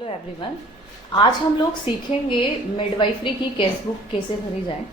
Hello everyone. आज हम लोग सीखेंगे मिडवाइफरी की केस बुक कैसे भरी जाए।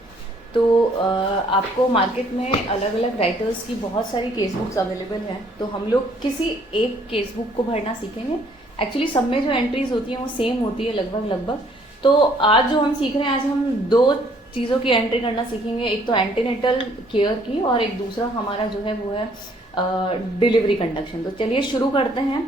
तो आपको मार्केट में अलग अलग राइटर्स की बहुत सारी केस बुक्स अवेलेबल हैं। तो हम लोग किसी एक केस बुक को भरना सीखेंगे। एक्चुअली सब में जो एंट्रीज होती हैं वो सेम होती है लगभग। तो आज जो हम सीख रहे हैं, आज हम दो चीज़ों की एंट्री करना सीखेंगे। एक तो एंटीनेटल केयर की और एक दूसरा हमारा जो है वो है डिलीवरी कंडक्शन। तो चलिए शुरू करते हैं।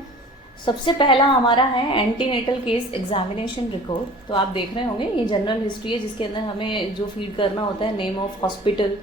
सबसे पहला हमारा है एंटीनेटल केस एग्जामिनेशन रिकॉर्ड। तो आप देख रहे होंगे ये जनरल हिस्ट्री है, जिसके अंदर हमें जो फीड करना होता है नेम ऑफ हॉस्पिटल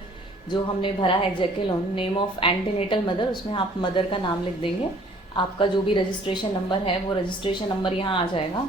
जो हमने भरा है जैकेलॉन, नेम ऑफ एंटीनेटल मदर, उसमें आप मदर का नाम लिख देंगे। आपका जो भी रजिस्ट्रेशन नंबर है वो रजिस्ट्रेशन नंबर यहाँ आ जाएगा।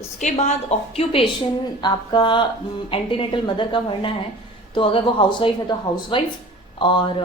उसके बाद ऑक्यूपेशन आपका एंटीनेटल मदर का भरना है। तो अगर वो हाउसवाइफ है तो हाउसवाइफ, और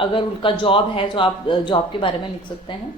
अगर उनका जॉब है तो आप जॉब के बारे में लिख सकते हैं।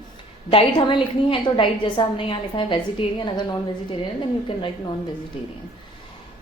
डाइट हमें लिखनी है तो डाइट जैसा हमने यहाँ लिखा है वेजिटेरियन, अगर non vegetarian then you can write non vegetarian.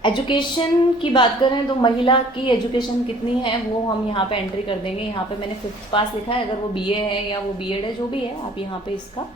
Education की बात करें तो महिला की एजुकेशन कितनी है वो हम यहाँ पे एंट्री कर देंगे। यहाँ पे मैंने 5th पास लिखा है, अगर वो बीए है या वो बीएड है जो भी है आप यहाँ पे इसका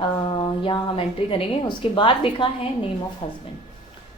यहाँ हम एंट्री करेंगे। उसके बाद लिखा है नेम ऑफ हस्बैंड।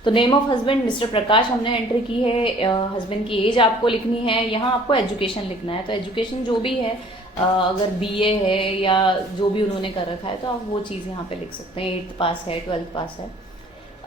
तो नेम ऑफ हस्बैंड मिस्टर प्रकाश हमने एंट्री की है। हस्बैंड की एज आपको लिखनी है। यहाँ आपको एजुकेशन लिखना है। तो एजुकेशन जो भी है, अगर बीए है या जो भी उन्होंने कर रखा है तो आप वो चीज़ यहाँ पे लिख सकते हैं। 8th पास है, 12th पास है।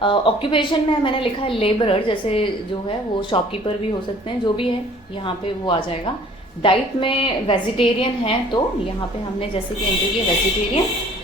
ऑक्यूपेशन में मैंने लिखा है लेबरर, जैसे जो है वो शॉपकीपर भी हो सकते हैं, जो भी है यहाँ पे वो आ जाएगा। डाइट में वेजिटेरियन है तो यहाँ पे हमने जैसे कि एंट्री की वेजिटेरियन।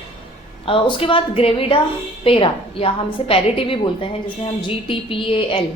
उसके बाद ग्रेविडा पेरा, या हम इसे पैरिटी भी बोलते हैं, जिसमें हम GTPAL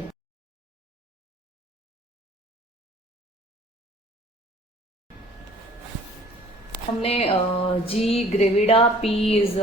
हमने जी ग्रेविडा पी इज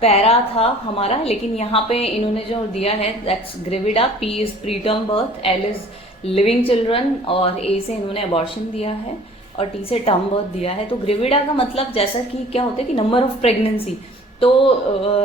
पैरा था हमारा, लेकिन यहाँ पे इन्होंने जो दिया है that's gravida, P is preterm birth, L is living children, और ए से इन्होंने अबॉर्शन दिया है, और टी से टर्म बर्थ दिया है। तो ग्रेविडा का मतलब जैसा कि क्या होता है कि नंबर ऑफ प्रेगनेंसी। तो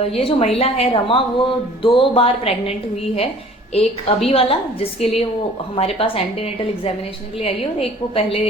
ये जो महिला है रमा, वो 2 बार प्रेग्नेंट हुई है। एक अभी वाला जिसके लिए वो हमारे पास एंटीनेटल एग्जामिनेशन के लिए आई है, और एक वो पहले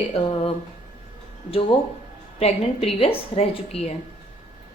जो वो प्रेग्नेंट प्रीवियस रह चुकी है।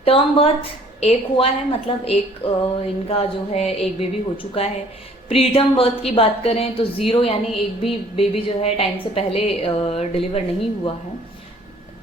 टर्म बर्थ एक हुआ है, मतलब एक इनका जो है एक बेबी हो चुका है। प्रीटर्म बर्थ की बात करें तो 0, यानी एक भी बेबी जो है टाइम से पहले डिलीवर नहीं हुआ है।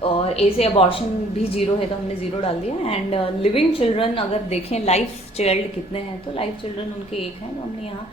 और ए से अबॉर्शन भी 0 है तो हमने 0 डाल दिया। एंड लिविंग चिल्ड्रन अगर देखें लाइफ चाइल्ड कितने हैं, तो लाइफ चिल्ड्रन उनके 1 हैं, तो हमने यहाँ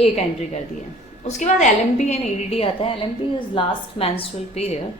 1 एंट्री कर दी है। उसके बाद LMP एंड EDD आता है। LMP is last menstrual period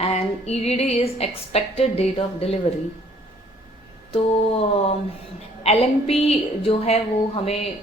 and EDD is expected date of delivery. तो LMP जो है वो हमें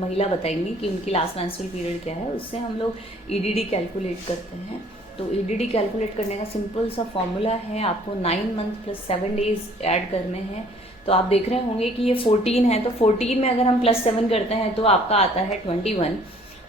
महिला बताएंगी कि उनकी लास्ट मेंस्ट्रुअल पीरियड क्या है, उससे हम लोग EDD कैलकुलेट करते हैं। तो EDD कैलकुलेट करने का सिंपल सा फॉर्मूला है, आपको 9 मंथ प्लस 7 डेज ऐड करने हैं। तो आप देख रहे होंगे कि ये 14 है, तो 14 में अगर हम +7 करते हैं तो आपका आता है 21।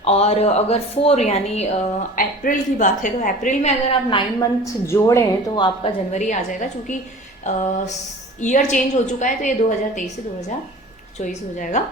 और अगर 4 यानी अप्रैल की बात है, तो अप्रैल में अगर आप 9 मंथ जोड़ें तो आपका जनवरी आ जाएगा। चूँकि ईयर चेंज हो चुका है तो ये 2023 से 2024 हो जाएगा।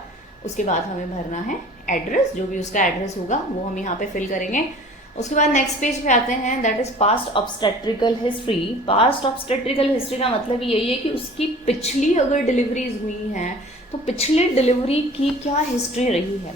उसके बाद हमें भरना है एड्रेस, जो भी उसका एड्रेस होगा वो हम यहाँ पे फिल करेंगे। उसके बाद नेक्स्ट पेज पे आते हैं, that is past obstetrical history. Past obstetrical history का मतलब यही है कि उसकी पिछली अगर डिलीवरीज हुई हैं तो पिछली डिलीवरी की क्या हिस्ट्री रही है।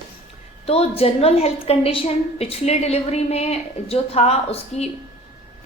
तो जनरल हेल्थ कंडीशन पिछले डिलीवरी में जो था उसकी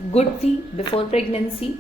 गुड थी before pregnancy,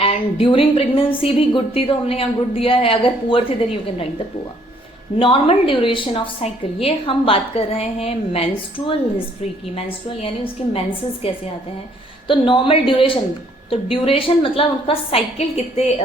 and during pregnancy भी गुड थी तो हमने यहाँ गुड दिया है। अगर पुअर थी then you can write the poor. Normal duration of cycle, ये हम बात कर रहे हैं मेंस्ट्रुअल हिस्ट्री की। मेंस्ट्रुअल यानी उसके मेंसेस कैसे आते हैं। तो नॉर्मल ड्यूरेशन, तो ड्यूरेशन मतलब उनका साइकिल कितने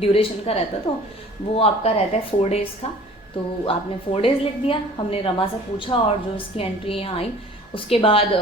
ड्यूरेशन का रहता है, तो वो आपका रहता है 4 डेज का। तो आपने 4 डेज लिख दिया, हमने रमा से पूछा और जो इसकी एंट्री यहाँ आई। उसके बाद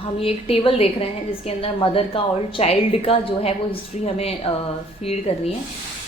हम ये एक टेबल देख रहे हैं जिसके अंदर मदर का और चाइल्ड का जो है वो हिस्ट्री हमें फीड करनी है।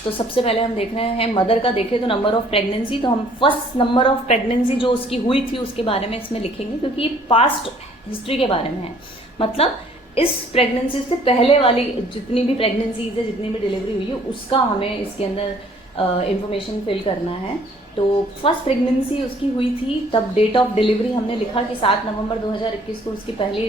तो सबसे पहले हम देख रहे हैं मदर का, देखें तो नंबर ऑफ प्रेगनेंसी, तो हम फर्स्ट नंबर ऑफ प्रेगनेंसी जो उसकी हुई थी उसके बारे में इसमें लिखेंगे, क्योंकि ये पास्ट हिस्ट्री के बारे में है। मतलब इस प्रेगनेंसी से पहले वाली जितनी भी प्रेगनेंसीज है, जितनी भी डिलीवरी हुई है, उसका हमें इसके अंदर इंफॉर्मेशन फिल करना है। तो फर्स्ट प्रेगनेंसी उसकी हुई थी, तब डेट ऑफ डिलीवरी हमने लिखा कि 7 नवंबर 2021 को उसकी पहली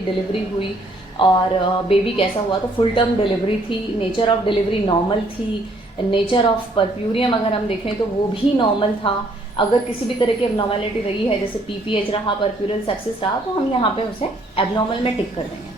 डिलीवरी हुई। और बेबी कैसा हुआ, तो फुल टर्म डिलीवरी थी। नेचर ऑफ डिलीवरी नॉर्मल थी। नेचर ऑफ परप्यूरियम अगर हम देखें तो वो भी नॉर्मल था। अगर किसी भी तरह की एबनॉर्मेलिटी रही है, जैसे पीपीएच रहा, परप्यूरियल सेप्सिस रहा, तो हम यहाँ पे उसे एबनॉर्मल में टिक कर देंगे।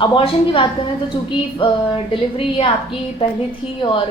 अबॉर्शन की बात करें तो चूंकि डिलीवरी ये आपकी पहली थी और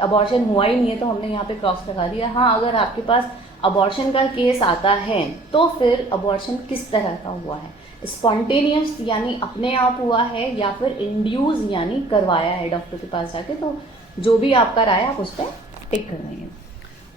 अबॉर्शन हुआ ही नहीं है, तो हमने यहाँ पे क्रॉस लगा दिया। हाँ, अगर आपके पास अबॉर्शन का केस आता है तो फिर अबॉर्शन किस तरह का हुआ है, स्पॉन्टेनियस यानी अपने आप हुआ है, या फिर इंड्यूस यानी करवाया है डॉक्टर के पास जाके, तो जो भी आपका राय आप उस पर टिक कर देंगे।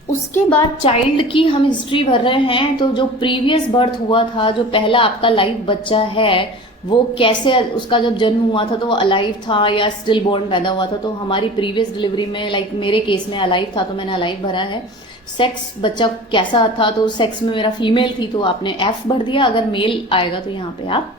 उसके बाद चाइल्ड की हम हिस्ट्री भर रहे हैं, तो जो प्रीवियस बर्थ हुआ था, जो पहला आपका लाइव बच्चा है, वो कैसे, उसका जब जन्म हुआ था तो वो अलाइव था या स्टिल बोर्न पैदा हुआ था। तो हमारी प्रीवियस डिलीवरी में, लाइक मेरे केस में अलाइव था तो मैंने अलाइव भरा है। सेक्स बच्चा कैसा था, तो सेक्स में मेरा फीमेल थी तो आपने एफ भर दिया, अगर मेल आएगा तो यहाँ पे आप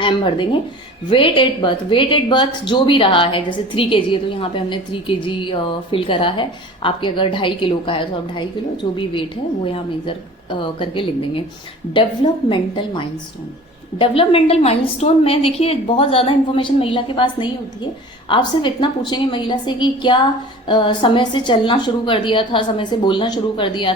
एम भर देंगे। Weight at birth, weight at birth जो भी रहा है, जैसे 3 kg है तो यहाँ पे हमने 3 kg फिल करा है। आपके अगर 2.5 किलो का है तो आप 2.5 किलो, जो भी वेट है वो यहाँ मेजर करके लिख देंगे। डेवलपमेंटल माइलस्टोन, डेवलपमेंटल माइलस्टोन में देखिए बहुत ज़्यादा इन्फॉर्मेशन महिला के पास नहीं होती है। आप सिर्फ इतना पूछेंगे महिला से कि क्या समय से चलना शुरू कर दिया था, समय से बोलना शुरू कर दिया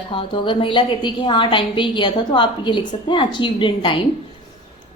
था, तो अगर महिला कहती है कि हाँ टाइम पे ही किया था, तो आप ये लिख सकते हैं achieved in time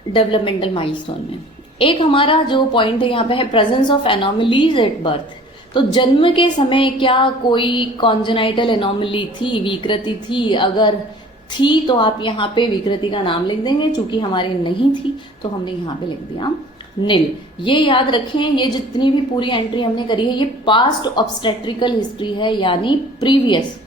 developmental milestone में। एक हमारा जो पॉइंट है यहाँ पे है presence of anomalies at birth, तो जन्म के समय क्या कोई कॉन्जेनाइटल एनॉमली थी, विकृति थी, अगर थी तो आप यहाँ पे विकृति का नाम लिख देंगे। चूंकि हमारी नहीं थी तो हमने यहाँ पे लिख दिया नील। ये याद रखें, ये जितनी भी पूरी एंट्री हमने करी है ये पास्ट ऑब्स्टेट्रिकल हिस्ट्री है, यानी प्रीवियस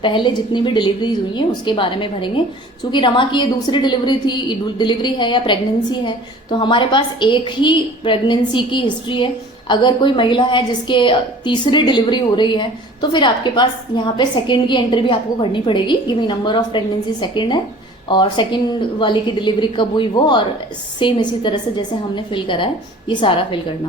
पहले जितनी भी डिलीवरीज हुई है उसके बारे में भरेंगे। चूंकि रमा की ये दूसरी डिलीवरी थी, डिलीवरी है या प्रेगनेंसी है, तो हमारे पास एक ही प्रेगनेंसी की हिस्ट्री है। अगर कोई महिला है जिसके तीसरी डिलीवरी हो रही है तो फिर आपके पास यहाँ पे सेकंड की एंट्री भी आपको करनी पड़ेगी कि भाई नंबर ऑफ प्रेगनेंसी सेकंड है और सेकंड वाली की डिलीवरी कब हुई वो, और सेम इसी तरह से जैसे हमने फिल करा है ये सारा फिल करना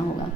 होगा।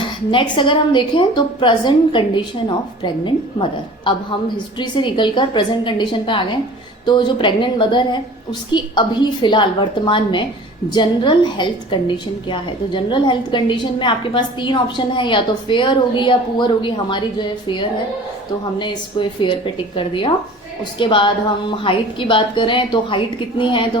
नेक्स्ट अगर हम देखें तो present condition of pregnant mother. अब हम हिस्ट्री से निकलकर प्रेजेंट कंडीशन पे आ गए, तो जो प्रेग्नेंट मदर है उसकी अभी फिलहाल वर्तमान में जनरल हेल्थ कंडीशन क्या है। तो जनरल हेल्थ कंडीशन में आपके पास 3 ऑप्शन है, या तो फेयर होगी या पुअर होगी। हमारी जो है फेयर है तो हमने इसको फेयर पे टिक कर दिया। उसके बाद हम हाइट की बात करें तो हाइट कितनी है, तो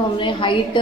हमने हाइट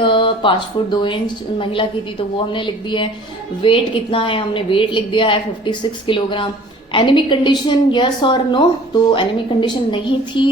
5 फुट 2 इंच महिला की थी तो वो हमने लिख दिया है। वेट कितना है, हमने वेट लिख दिया है 56 किलोग्राम। एनीमिक कंडीशन यस और नो, तो एनीमिक कंडीशन नहीं थी।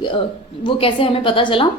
वो कैसे हमें पता चला,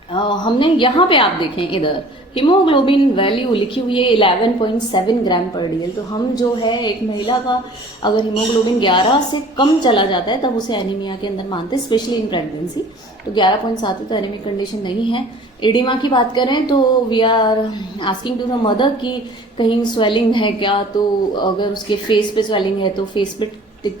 हमने यहाँ पे आप देखें इधर हीमोग्लोबिन वैल्यू लिखी हुई है 11.7 ग्राम पर डीएल। तो हम जो है एक महिला का अगर हीमोग्लोबिन 11 से कम चला जाता है तब उसे एनीमिया के अंदर मानते हैं, स्पेशली इन प्रेगनेंसी। तो 11.7 तो एनीमिक कंडीशन नहीं है। एडिमा की बात करें तो we are asking to the mother कि कहीं स्वेलिंग है क्या, तो अगर उसके फेस पे स्वेलिंग है तो फेस पे टिक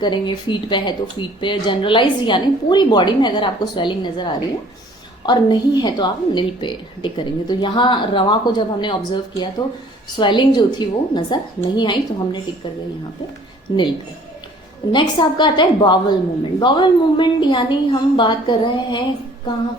करेंगे, फीट पे है तो फीट पे। जनरलाइज यानी पूरी बॉडी में अगर आपको स्वेलिंग नजर आ रही है और नहीं है तो आप नील पे टिक करेंगे। तो यहाँ रमा को जब हमने ऑब्जर्व किया तो स्वेलिंग जो थी वो नजर नहीं आई, तो हमने टिक कर दिया यहाँ पे नील पे। नेक्स्ट आपका आता है बावल मूवमेंट। बावल मूवमेंट यानी हम बात कर रहे हैं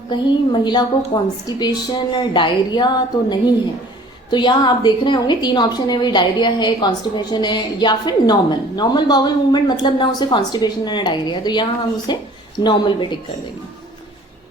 कहीं महिला को कॉन्स्टिपेशन डायरिया तो नहीं है। तो यहाँ आप देख रहे होंगे 3 ऑप्शन है, वही डायरिया है, कॉन्स्टिपेशन है या फिर नॉर्मल बावल मूवमेंट, मतलब ना उसे कॉन्स्टिपेशन ना डायरिया, तो यहाँ हम उसे नॉर्मल पे टिक कर देंगे।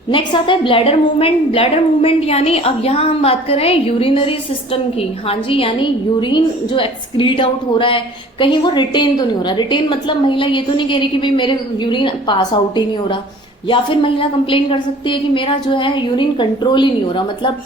नेक्स्ट आता है ब्लैडर मूवमेंट। ब्लैडर मूवमेंट यानी अब यहाँ हम बात कर रहे हैं यूरिनरी सिस्टम की। हाँ जी, यानी यूरिन जो एक्सक्रीट आउट हो रहा है कहीं वो रिटेन तो नहीं हो रहा। रिटेन मतलब महिला ये तो नहीं कह रही कि भाई मेरे यूरिन पास आउट ही नहीं हो रहा, या फिर महिला कंप्लेन कर सकती है कि मेरा जो है यूरिन कंट्रोल ही नहीं हो रहा, मतलब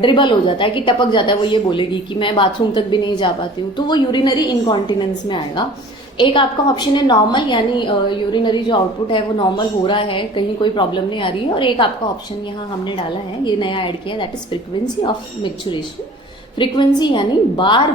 ड्रिबल हो जाता है कि टपक जाता है। वो ये बोलेगी कि मैं बाथरूम तक भी नहीं जा पाती हूँ, तो वो यूरिनरी इनकॉन्टिनेंस में आएगा। एक आपका ऑप्शन है नॉर्मल, यानी यूरिनरी जो आउटपुट है वो नॉर्मल हो रहा है, कहीं कोई प्रॉब्लम नहीं आ रही है। और एक आपका ऑप्शन यहाँ हमने डाला है, ये नया ऐड किया है, that is frequency of maturation. Frequency यानी बार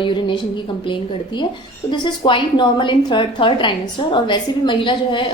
यूरिनेशन की कंप्लेन करती है, तो this is quite normal in third trimester. और वैसे भी महिला जो है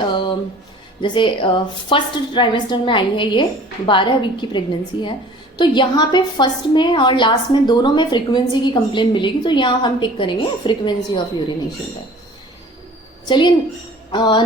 जैसे फर्स्ट ट्राइमेस्टर में आई है, ये 12 वीक की प्रेगनेंसी है, तो यहाँ पे फर्स्ट में और लास्ट में दोनों में फ्रीक्वेंसी की कंप्लेन मिलेगी, तो यहाँ हम टिक करेंगे फ्रीक्वेंसी ऑफ यूरिनेशन पर। चलिए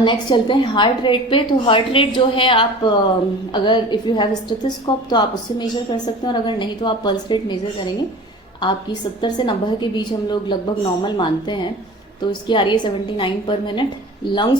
नेक्स्ट चलते हैं हार्ट रेट पे। तो हार्ट रेट जो है आप अगर इफ़ यू हैव स्टेथोस्कोप तो आप उससे मेजर कर सकते हैं, और अगर नहीं तो आप पल्स रेट मेजर करेंगे। आपकी 70 से 90 के बीच हम लोग लगभग नॉर्मल मानते हैं। तो इसकी आ रही है 79 पर मिनट। लंग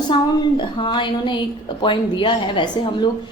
साउंड हाँ इन्होंने एक पॉइंट दिया है। वैसे हम लोग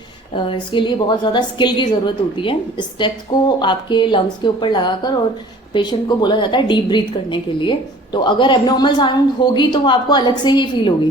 इसके लिए बहुत ज़्यादा स्किल की ज़रूरत होती है। स्टेथ को आपके लंग्स के ऊपर लगाकर और पेशेंट को बोला जाता है डीप ब्रीथ करने के लिए। तो अगर एबनॉर्मल साउंड होगी तो वो आपको अलग से ही फील होगी।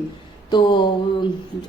तो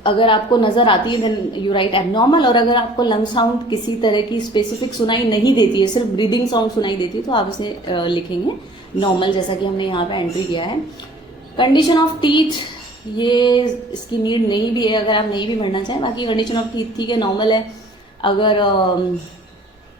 अगर आपको नज़र आती है देन यू राइट एबनॉर्मल, और अगर आपको लंग साउंड किसी तरह की स्पेसिफिक सुनाई नहीं देती है, सिर्फ ब्रीदिंग साउंड सुनाई देती है, तो आप इसे लिखेंगे नॉर्मल, जैसा कि हमने यहाँ पे एंट्री किया है। कंडीशन ऑफ टीथ, ये इसकी नीड नहीं भी है अगर आप नहीं भी भरना चाहें। बाकी कंडीशन ऑफ टीथ ठीक है, नॉर्मल है। अगर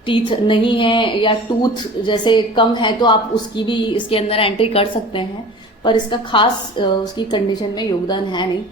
टीथ नहीं है या टूथ जैसे कम है तो आप उसकी भी इसके अंदर एंट्री कर सकते हैं, पर इसका खास उसकी कंडीशन में योगदान है नहीं।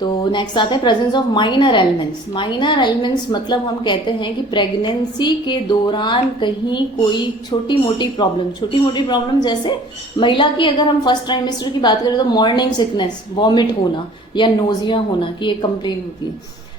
तो नेक्स्ट आता है presence of minor elements. Minor elements मतलब हम कहते हैं कि प्रेगनेंसी के दौरान कहीं कोई छोटी मोटी प्रॉब्लम जैसे महिला की अगर हम फर्स्ट ट्राइमेस्टर की बात करें तो मॉर्निंग सिकनेस, वॉमिट होना या नोजिया होना की एक कंप्लेन होती है,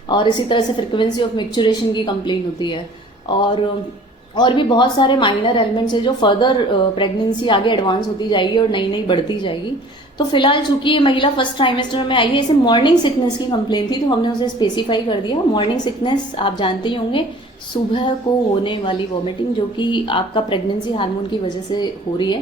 और इसी तरह से फ्रिक्वेंसी ऑफ मिक्चुरेशन की कंप्लेन होती है, और भी बहुत सारे माइनर एलिमेंट्स है जो फर्दर प्रेगनेंसी आगे एडवांस होती जाएगी और नई नई बढ़ती जाएगी। तो फिलहाल चूंकि ये महिला फर्स्ट ट्राइमेस्टर में आई है, इसे मॉर्निंग सिकनेस की कंप्लेन थी तो हमने उसे स्पेसिफाई कर दिया। मॉर्निंग सिकनेस आप जानते ही होंगे, सुबह को होने वाली वॉमिटिंग जो कि आपका प्रेगनेंसी हार्मोन की वजह से हो रही है,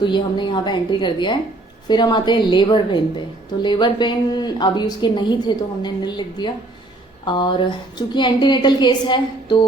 तो ये हमने यहाँ पे एंट्री कर दिया है। फिर हम आते हैं लेबर पेन पे। तो लेबर पेन अभी उसके नहीं थे तो हमने नील लिख दिया, और चूंकि एंटीनेटल केस है तो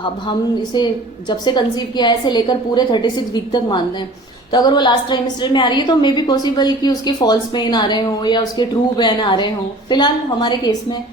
अब हम इसे जब से कंसीव किया है से लेकर पूरे 36 वीक तक मानते हैं। तो अगर वो लास्ट ट्राइमेस्टर में आ रही है तो मे बी पॉसिबल कि उसके फॉल्स पेन आ रहे हों या उसके ट्रू पेन आ रहे हों। फिलहाल हमारे केस में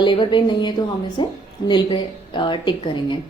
लेबर पेन नहीं है तो हम इसे नील पे टिक करेंगे।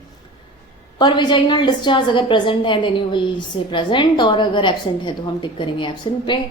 पर विजाइनल डिस्चार्ज अगर प्रेजेंट है then you will say present, और अगर एब्सेंट है तो हम टिक करेंगे एब्सेंट पे।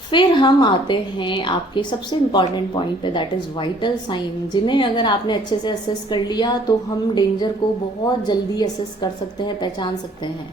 फिर हम आते हैं आपके सबसे इंपॉर्टेंट पॉइंट पे, दैट इज वाइटल साइन, जिन्हें अगर आपने अच्छे से असेस कर लिया तो हम डेंजर को बहुत जल्दी असेस कर सकते हैं, पहचान सकते हैं।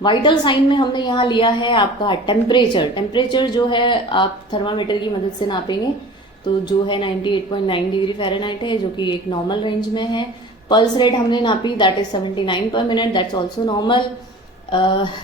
वाइटल साइन में हमने यहाँ लिया है आपका टेम्परेचर जो है आप थर्मामीटर की मदद से नापेंगे, तो जो है 98.9 डिग्री फ़ारेनहाइट है, जो कि एक नॉर्मल रेंज में है। पल्स रेट हमने नापी, दैट इज 79 पर minute, that's also normal.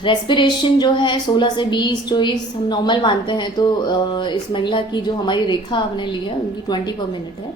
Respiration जो है 16 से 20-24 हम नॉर्मल मानते हैं, तो इस महिला की जो हमारी रेखा हमने ली है उनकी 20 पर मिनट है।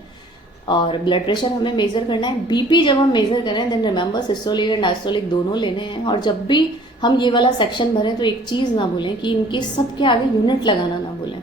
और ब्लड प्रेशर हमें मेजर करना है। बीपी जब हम मेजर करें then remember systolic and diastolic दोनों लेने हैं। और जब भी हम ये वाला सेक्शन भरें तो एक चीज़ ना भूलें कि इनके सबके आगे यूनिट लगाना ना भूलें,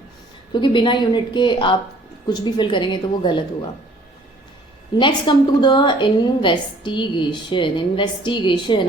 क्योंकि बिना यूनिट के आप कुछ भी फिल करेंगे तो वो गलत होगा। Next come to the investigation.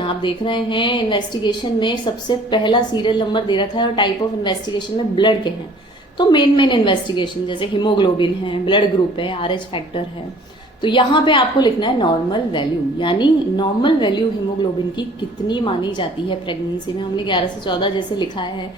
आप देख रहे हैं इन्वेस्टिगेशन में सबसे पहला सीरियल नंबर दे रखा है और टाइप ऑफ इन्वेस्टिगेशन में ब्लड के हैं। तो मेन इन्वेस्टिगेशन जैसे हीमोग्लोबिन है, ब्लड ग्रुप है, RH फैक्टर है। तो यहाँ पे आपको लिखना है नॉर्मल वैल्यू, यानी नॉर्मल वैल्यू हीमोग्लोबिन की कितनी मानी जाती है प्रेगनेंसी में। हमने 11 से 14 जैसे लिखा है।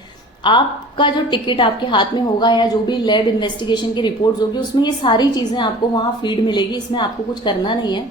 आपका जो टिकट आपके हाथ में होगा या जो भी लैब इन्वेस्टिगेशन की रिपोर्ट्स होगी उसमें ये सारी चीजें आपको वहाँ फीड मिलेगी, इसमें आपको कुछ करना नहीं है।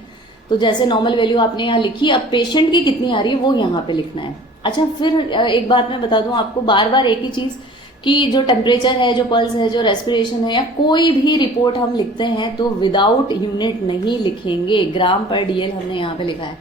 तो जैसे नॉर्मल वैल्यू आपने यहाँ लिखी, अब पेशेंट की कितनी आ रही है वो यहाँ पे लिखना है। अच्छा, फिर एक बात मैं बता दूं आपको, बार बार एक ही चीज कि जो टेम्परेचर है, जो पल्स है, जो रेस्पिरेशन है या कोई भी रिपोर्ट हम लिखते हैं तो विदाउट यूनिट नहीं लिखेंगे। ग्राम पर DL हमने यहाँ पे लिखा है।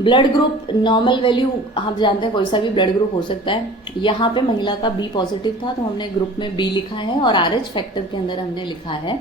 ब्लड ग्रुप नॉर्मल वैल्यू हम जानते हैं कोई सा भी ब्लड ग्रुप हो सकता है। यहाँ पे महिला का B पॉजिटिव था तो हमने ग्रुप में B लिखा है, और RH फैक्टर के अंदर हमने लिखा है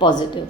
पॉजिटिव।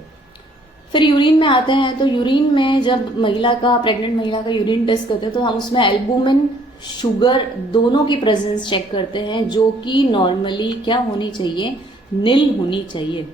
फिर यूरिन में आते हैं। तो यूरिन में जब प्रेग्नेंट महिला का यूरिन टेस्ट करते हैं तो हम उसमें एल्बुमिन, शुगर दोनों की प्रेजेंस चेक करते हैं, जो कि नॉर्मली क्या होनी चाहिए, नील होनी चाहिए।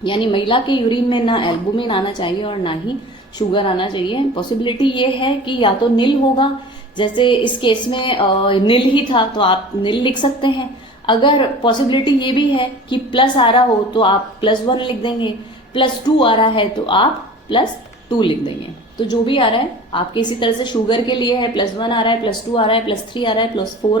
यानी महिला के यूरिन में ना एल्बुमिन आना चाहिए और ना ही शुगर आना चाहिए। पॉसिबिलिटी ये है कि या तो नील होगा, जैसे इस केस में नील ही था तो आप नील लिख सकते हैं। अगर पॉसिबिलिटी ये भी है कि प्लस आ रहा हो तो आप +1 लिख देंगे, +2 आ रहा है तो आप +2 लिख देंगे। तो जो भी आ रहा है आपके, इसी तरह से शुगर के लिए है +1 आ रहा है, +2 आ रहा है, +3 आ रहा है, +4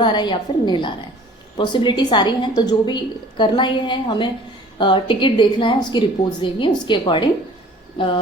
आ रहा है या फिर नील आ रहा है। पॉसिबिलिटी सारी हैं। तो जो भी करना ये है, हमें टिकट देखना है, उसकी रिपोर्ट्स देखनी है, उसके अकॉर्डिंग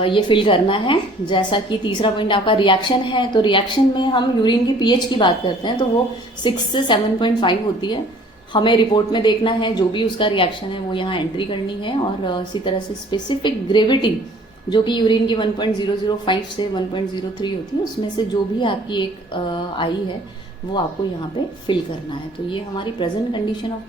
ये फिल करना है। जैसा कि तीसरा पॉइंट आपका रिएक्शन है, तो रिएक्शन में हम यूरिन की pH की बात करते हैं तो वो 6 से 7.5 होती है। हमें रिपोर्ट में देखना है, जो भी उसका रिएक्शन है वो यहाँ एंट्री करनी है। और इसी तरह से स्पेसिफिक ग्रेविटी जो कि यूरिन की 1.005 से 1.03 होती है, उसमें से जो भी आपकी एक आई है वो आपको यहाँ पे फिल करना है। तो ये हमारी present condition of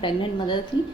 pregnant mother थी।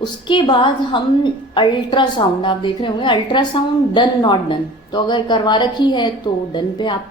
उसके बाद हम अल्ट्रासाउंड, आप देख रहे होंगे अल्ट्रासाउंड डन नॉट डन, तो अगर करवा रखी है तो डन पे आप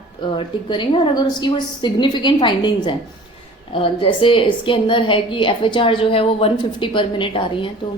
टिक करेंगे, और अगर उसकी कोई सिग्निफिकेंट फाइंडिंग्स हैं, जैसे इसके अंदर है कि FHR जो है वो 150 पर मिनट आ रही है, तो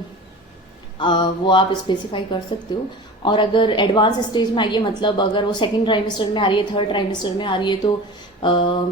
वो आप स्पेसिफाई कर सकते हो। और अगर एडवांस स्टेज में आई है, मतलब अगर वो सेकेंड ट्राइमेस्टर में आ रही है, थर्ड ट्राइमेस्टर में आ रही है, तो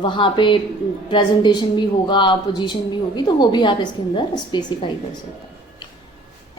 वहाँ पे प्रेजेंटेशन भी होगा, पोजीशन भी होगी, तो वो भी आप इसके अंदर स्पेसिफाई कर सकते हैं।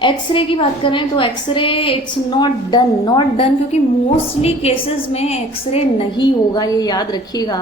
एक्सरे की बात करें तो एक्सरे इट्स नॉट डन, क्योंकि मोस्टली केसेस में एक्सरे नहीं होगा, ये याद रखिएगा,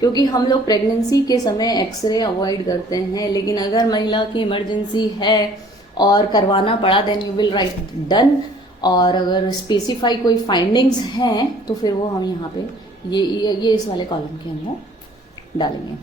क्योंकि हम लोग प्रेगनेंसी के समय एक्सरे अवॉइड करते हैं। लेकिन अगर महिला की इमरजेंसी है और करवाना पड़ा, then you will write done, और अगर स्पेसिफाई कोई फाइंडिंग्स हैं तो फिर वो हम यहाँ पे ये इस वाले कॉलम के अंदर डालेंगे।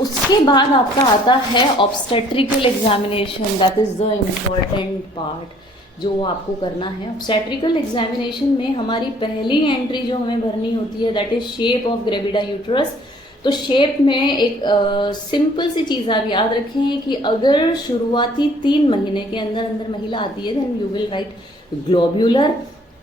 उसके बाद आपका आता है obstetrical examination, that is the important part जो आपको करना है। ऑब्स्टेट्रिकल एग्जामिनेशन में हमारी पहली एंट्री जो हमें भरनी होती है, that is shape of gravida uterus. तो शेप में एक सिंपल सी चीज़ आप याद रखें कि अगर शुरुआती 3 महीने के अंदर अंदर महिला आती है, then you will write globular.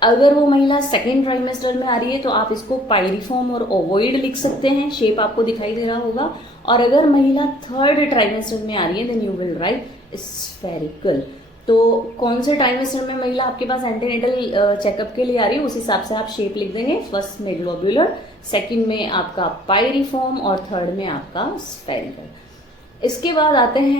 अगर वो महिला सेकेंड ट्राइमेस्टर में आ रही है तो आप इसको पायरिफॉर्म और ओवॉइड लिख सकते हैं, शेप आपको दिखाई दे रहा होगा। और अगर महिला थर्ड ट्राइमेस्टर में आ रही है, then you will write spherical. तो कौन से ट्राइमेस्टर में महिला आपके पास एंटीनेटल चेकअप के लिए आ रही है, उस हिसाब से आप शेप लिख देंगे। फर्स्ट में ग्लोब्यूलर, सेकंड में आपका पायरिफॉर्म, और थर्ड में आपका स्फेरिकल। इसके बाद आते हैं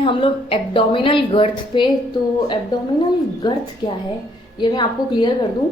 हम लोग एब्डोमिनल गर्थ पे। तो एब्डोमिनल गर्थ क्या है ये मैं आपको क्लियर कर दूं।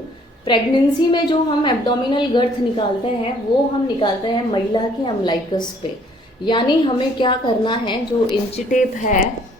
प्रेगनेंसी में जो हम एब्डोमिनल गर्थ निकालते हैं वो हम निकालते हैं महिला के अम्लाइकस पे, यानी हमें क्या करना है, जो इंच टेप है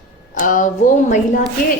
वो महिला के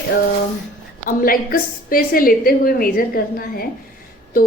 अम्लाइकस पे से लेते हुए मेजर करना है। तो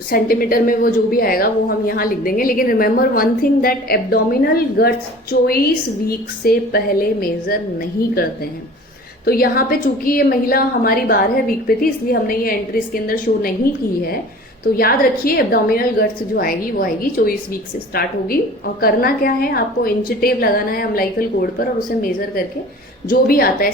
सेंटीमीटर में वो जो भी आएगा वो हम यहाँ लिख देंगे। लेकिन remember one thing, that abdominal girth 24 week से पहले मेजर नहीं करते हैं। तो यहाँ पे चूंकि ये महिला हमारी 12 वीक पे थी, इसलिए हमने ये एंट्री इसके अंदर शो नहीं की है। तो याद रखिए एब्डोमिनल गर्थ जो आएगी वो आएगी 24 वीक से स्टार्ट होगी। और करना क्या है, आपको इंच टेप लगाना है अम्लाइकल कोड पर, और उसे मेजर करके जो भी आता है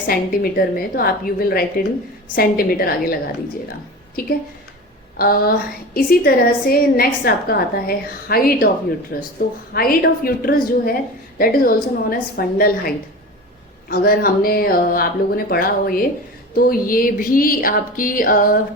सेंटीमीटर में, तो आप you will right it in centimetre आगे लगा दीजिएगा, ठीक है। इसी तरह से नेक्स्ट आपका आता है हाइट ऑफ यूट्रस। तो हाइट ऑफ यूट्रस जो है that is also known as fundal height. अगर हमने आप लोगों ने पढ़ा हो ये, तो ये भी आपकी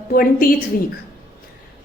20th वीक,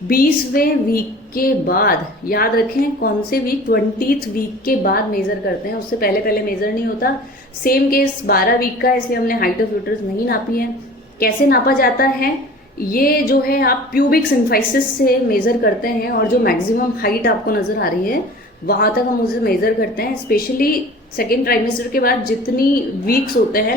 20वें वीक के बाद, याद रखें कौन से वीक, 20th वीक के बाद मेजर करते हैं, उससे पहले पहले मेजर नहीं होता। सेम केस 12 वीक का, इसलिए हमने हाइट ऑफ यूट्रस नहीं नापी है। कैसे नापा जाता है, ये जो है आप प्यूबिक सिम्फाइसिस से मेजर करते हैं, और जो मैक्सिमम हाइट आपको नजर आ रही है वहां तक हम उसे मेजर करते हैं। स्पेशली सेकेंड ट्राइमेस्टर के बाद जितनी वीक्स होते हैं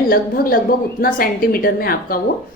लगभग उतना सेंटीमीटर में आपका वो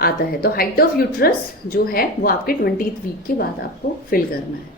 आता है। तो हाइट ऑफ यूट्रस जो है वो आपके 20th वीक के बाद आपको फिल करना है।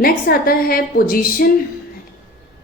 नेक्स्ट आता है पोजीशन।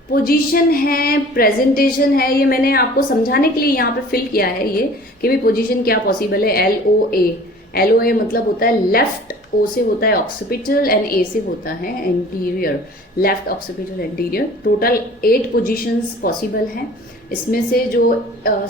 पोजीशन है, प्रेजेंटेशन है, ये मैंने आपको समझाने के लिए यहाँ पे फिल किया है ये कि भाई पोजीशन क्या पॉसिबल है। LOA मतलब होता है लेफ्ट, O से होता है ऑक्सीपिटल एंड A से होता है anterior, left occipital anterior. Total 8 positions possible हैं। इसमें से जो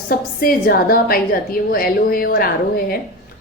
सबसे ज्यादा पाई जाती है वो LOA और ROA है।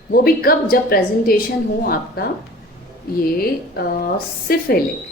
वो भी कब, जब प्रेजेंटेशन हो आपका ये सिफिलिक,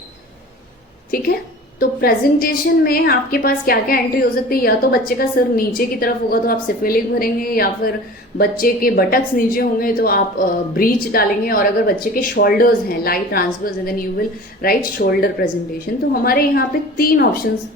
ठीक है। तो प्रेजेंटेशन में आपके पास क्या क्या एंट्री हो सकती है, या तो बच्चे का सिर नीचे की तरफ होगा तो आप सिफिलिक भरेंगे, या फिर बच्चे के बटक्स नीचे होंगे तो आप ब्रीच डालेंगे, और अगर बच्चे के शोल्डर्स हैं light transverse then you will write shoulder presentation. तो हमारे यहाँ पे 3 ऑप्शंस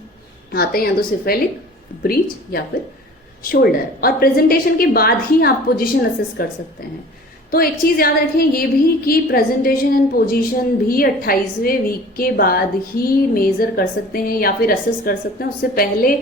आते हैं, या तो सिफिलिक, ब्रीच या फिर शोल्डर। और प्रेजेंटेशन के बाद ही आप पोजीशन असेस कर सकते हैं। तो एक चीज याद रखें ये भी कि प्रेजेंटेशन एंड पोजीशन भी 28वें वीक के बाद ही मेजर कर सकते हैं या फिर असेस कर सकते हैं। उससे पहले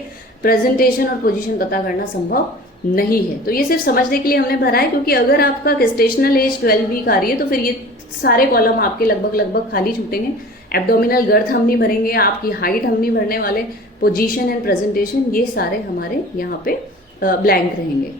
प्रेजेंटेशन और पोजीशन पता करना संभव नहीं है। तो ये सिर्फ समझने के लिए हमने भरा है, क्योंकि अगर आपका गेस्टेशनल एज 12 वीक आ रही है तो फिर ये सारे कॉलम आपके लगभग खाली छूटेंगे। एब्डोमिनल गर्थ हम नहीं भरेंगे, आपकी हाइट हम नहीं भरने वाले, पोजीशन एंड प्रेजेंटेशन ये सारे हमारे यहाँ पे ब्लैंक रहेंगे।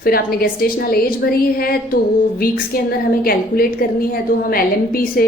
फिर आपने गेस्टेशनल एज भरी है तो वो वीक्स के अंदर हमें कैलकुलेट करनी है, तो हम LMP से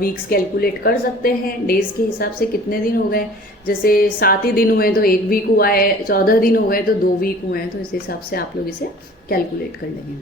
वीक्स कैलकुलेट कर सकते हैं डेज के हिसाब से कितने दिन हो गए। जैसे 7 ही दिन हुए तो 1 वीक हुआ है, 14 दिन हो गए तो 2 वीक हुए हैं, तो इस हिसाब से आप लोग इसे कैलकुलेट कर लेंगे।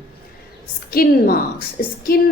स्किन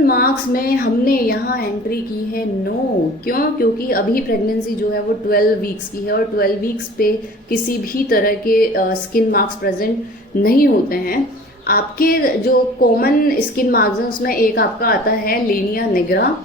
मार्क्स में हमने यहाँ एंट्री की है नो। क्यों? क्योंकि अभी प्रेगनेंसी जो है वो 12 वीक्स की है और 12 वीक्स पे किसी भी तरह के स्किन मार्क्स प्रेजेंट नहीं होते हैं। आपके जो कॉमन स्किन मार्क्स हैं उसमें एक आपका आता है लेनिया निग्रा,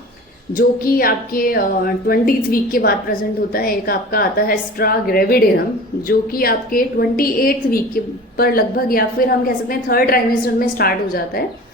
जो कि आपके 20th वीक के बाद प्रेजेंट होता है। एक आपका आता है स्ट्रा ग्रेविडेरम, जो कि आपके 28th वीक के पर लगभग, या फिर हम कह सकते हैं 3rd ट्राइमेस्टर में स्टार्ट हो जाता है।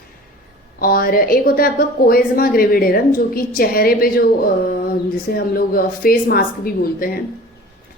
और एक होता है आपका कोएजमा ग्रेविडेरम, जो कि चेहरे पे जो जिसे हम लोग फेस मास्क भी बोलते हैं,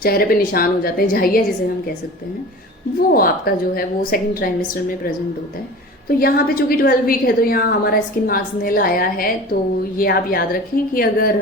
चेहरे पे निशान हो जाते हैं, झाइयाँ जिसे हम कह सकते हैं, वो आपका जो है वो 2nd ट्राइमेस्टर में प्रेजेंट होता है। तो यहाँ पे चूंकि 12 वीक है तो यहाँ हमारा स्किन मार्क्स नील आया है। तो ये आप याद रखें कि अगर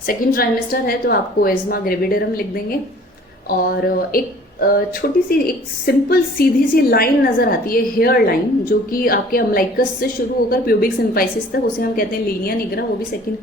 2nd ट्राइमेस्टर है तो आप कोएजमा ग्रेविडेरम लिख देंगे। और एक छोटी सी एक सिंपल सीधी सी लाइन नजर आती है, हेयर लाइन, जो कि आपके अम्लाइकस से शुरू होकर प्यूबिक सिम्फाइसिस तक, उसे हम कहते हैं लीनिया निग्रा। वो भी 2nd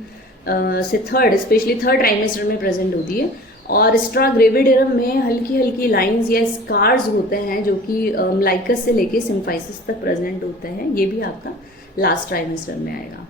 से 3rd, स्पेशली 3rd ट्राइमेस्टर में प्रेजेंट होती है। और स्ट्रा ग्रेविडेरम में हल्की हल्की लाइंस या स्कार्स होते हैं, जो कि अम्लाइकस से लेके सिम्फाइसिस तक प्रेजेंट होते हैं। ये भी आपका लास्ट ट्राइमेस्टर में आएगा।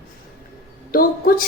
तो कुछ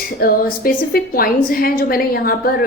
स्पेसिफिक पॉइंट्स हैं जो मैंने यहाँ पर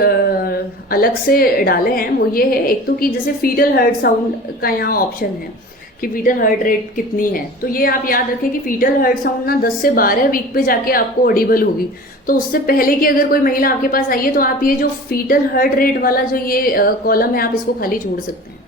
अलग से डाले हैं। वो ये है, एक तो कि जैसे फीटल हार्ट साउंड का यहाँ ऑप्शन है कि फीटल हार्ट रेट कितनी है। तो ये आप याद रखें कि फीटल हार्ट साउंड ना 10 से 12 वीक पे जाके आपको ऑडिबल होगी। तो उससे पहले की अगर कोई महिला आपके पास आई है तो आप ये जो फीटल हार्ट रेट वाला जो ये कॉलम है, आप इसको खाली छोड़ सकते हैं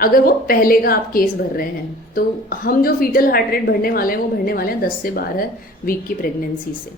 अगर वो पहले का आप केस भर रहे हैं। तो हम जो फीटल हार्ट रेट भरने वाले हैं वो भरने वाले हैं 10 से 12 वीक की प्रेगनेंसी से।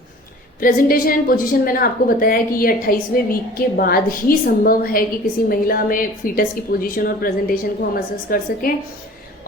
प्रेजेंटेशन एंड पोजीशन मैंने आपको बताया कि ये 28वें वीक के बाद ही संभव है कि किसी महिला में फीटस की पोजीशन और प्रेजेंटेशन को हम असेस कर सकें।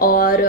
और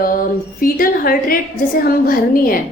फीटल हार्ट रेट जैसे हम भरनी है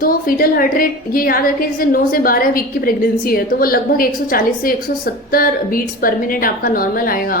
तो फीटल हार्ट रेट ये याद रखें, जैसे 9 से 12 वीक की प्रेगनेंसी है तो वो लगभग 140 से 170 बीट्स पर मिनट आपका नॉर्मल आएगा।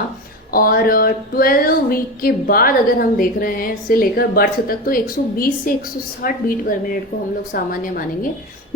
और 12 वीक के बाद अगर हम देख रहे हैं से लेकर बर्थ तक तो 120 से 160 बीट पर मिनट को हम लोग सामान्य मानेंगे।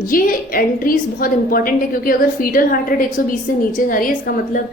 ये एंट्रीज बहुत इंपॉर्टेंट है, क्योंकि अगर फीटल हार्ट रेट 120 से नीचे जा रही है इसका मतलब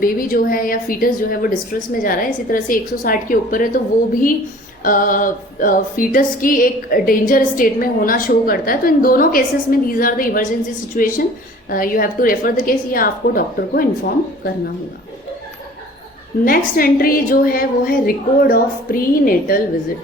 बेबी जो है या फीटस जो है वो डिस्ट्रेस में जा रहा है। इसी तरह से 160 के ऊपर है तो वो भी फीटस की एक डेंजर स्टेट में होना शो करता है। तो इन दोनों केसेस में these are the emergency situation, you have to refer the case, या आपको डॉक्टर को इन्फॉर्म करना होगा। नेक्स्ट एंट्री जो है वो है record of prenatal visit.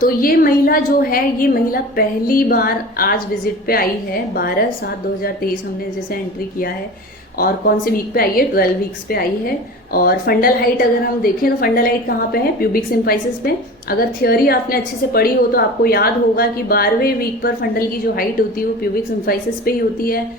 तो ये महिला जो है, ये महिला पहली बार आज विजिट पे आई है, 12/7/2023 हमने जैसे एंट्री किया है। और कौन से वीक पे आई है? 12 वीक्स पे आई है। और फंडल हाइट अगर हम देखें तो फंडल हाइट कहाँ पे है? प्यूबिक सिम्फाइसिस पे। अगर थियोरी आपने अच्छे से पढ़ी हो तो आपको याद होगा कि 12वें वीक पर फंडल की जो हाइट होती है वो प्यूबिक सिम्फाइसिस पे ही होती है।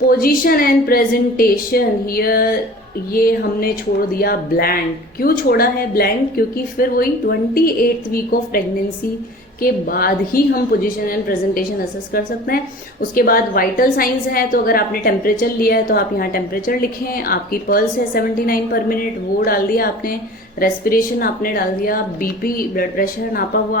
पोजीशन एंड प्रेजेंटेशन हियर ये हमने छोड़ दिया ब्लैंक। क्यों छोड़ा है ब्लैंक? क्योंकि फिर वही 28th वीक ऑफ प्रेगनेंसी के बाद ही हम पोजीशन एंड प्रेजेंटेशन असेस कर सकते हैं। उसके बाद वाइटल साइंस है, तो अगर आपने टेम्परेचर लिया है तो आप यहाँ टेम्परेचर लिखें। आपकी पल्स है 79 पर मिनट, वो डाल दिया आपने। रेस्पिरेशन आपने डाल दिया। बीपी ब्लड प्रेशर नापा हुआ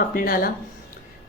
आपने डाला।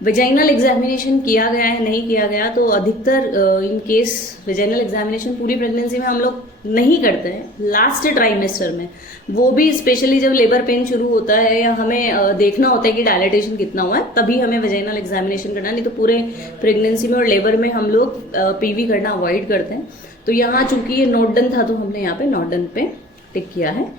वेजाइनल एग्जामिनेशन किया गया है नहीं किया गया, तो अधिकतर इन केस वेजाइनल एग्जामिनेशन पूरी प्रेगनेंसी में हम लोग नहीं करते हैं, लास्ट ट्राइमेस्टर में, वो भी स्पेशली जब लेबर पेन शुरू होता है या हमें देखना होता है कि डायलेटेशन कितना हुआ है, तभी हमें वेजाइनल एग्जामिनेशन करना, नहीं तो पूरे प्रेगनेंसी में और लेबर में हम लोग पीवी करना अवॉइड करते हैं। तो यहाँ चूंकि ये नॉट डन था तो हमने यहाँ पे नॉट डन पे टिक किया है।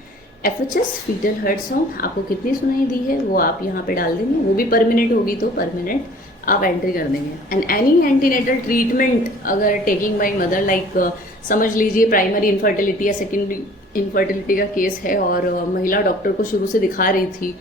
FHS फीटल हार्ट साउंड आपको कितनी सुनाई दी है वो आप यहाँ पे डाल देंगे, वो भी पर मिनट होगी तो पर मिनट आप एंट्री कर देंगे। एंड एनी एंटीनेटल ट्रीटमेंट अगर टेकिंग बाय मदर, लाइक समझ लीजिए प्राइमरी इनफर्टिलिटी या सेकेंडरी इनफर्टिलिटी का केस है और महिला डॉक्टर को शुरू से दिखा रही थी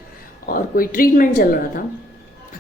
और कोई ट्रीटमेंट चल रहा था,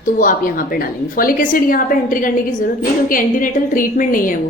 तो वो आप यहाँ पे डालेंगे। फॉलिक एसिड यहाँ पे एंट्री करने की जरूरत नहीं, क्योंकि एंटीनेटल ट्रीटमेंट नहीं है वो,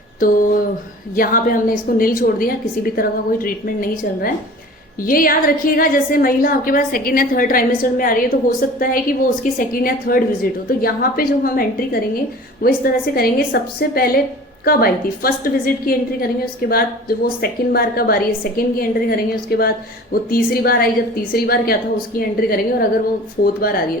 तो यहाँ पे हमने इसको नील छोड़ दिया, किसी भी तरह का कोई ट्रीटमेंट नहीं चल रहा है। ये याद रखिएगा, जैसे महिला आपके पास 2nd या 3rd ट्राइमेस्टर में आ रही है तो हो सकता है कि वो उसकी 2nd या 3rd विजिट हो, तो यहाँ पे जो हम एंट्री करेंगे वो इस तरह से करेंगे। सबसे पहले कब आई थी, 1st विजिट की एंट्री करेंगे, उसके बाद जब वो 2nd बार कब आ रही है 2nd की एंट्री करेंगे, उसके बाद वो 3री बार आई जब 3री बार क्या था उसकी एंट्री करेंगे, और अगर वो 4th बार आ रही है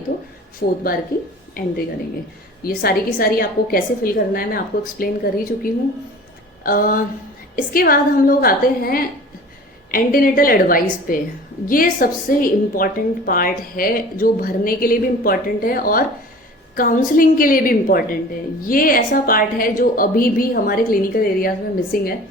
तो 4th बार की एंट्री करेंगे। ये सारी की सारी आपको कैसे फिल करना है मैं आपको एक्सप्लेन कर ही चुकी हूँ। इसके बाद हम लोग आते हैं एंटीनेटल एडवाइस पे। ये सबसे इम्पॉर्टेंट पार्ट है जो भरने के लिए भी इम्पॉर्टेंट है और काउंसलिंग के लिए भी इम्पॉर्टेंट है। ये ऐसा पार्ट है जो अभी भी हमारे क्लिनिकल एरियाज में मिसिंग है।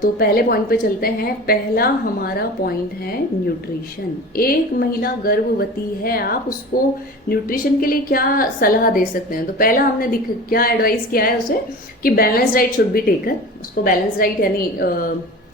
तो पहले पॉइंट पे चलते हैं। पहला हमारा पॉइंट है न्यूट्रिशन। एक महिला गर्भवती है, आप उसको न्यूट्रिशन के लिए क्या सलाह दे सकते हैं? तो पहला हमने क्या एडवाइस किया है उसे कि balance diet should be taken. उसको बैलेंस डाइट यानी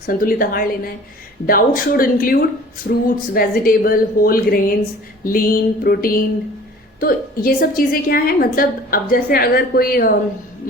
संतुलित आहार लेना है। Diet should include fruits, vegetable, whole grains, lean, protein. तो ये सब चीज़ें क्या है, मतलब अब जैसे अगर कोई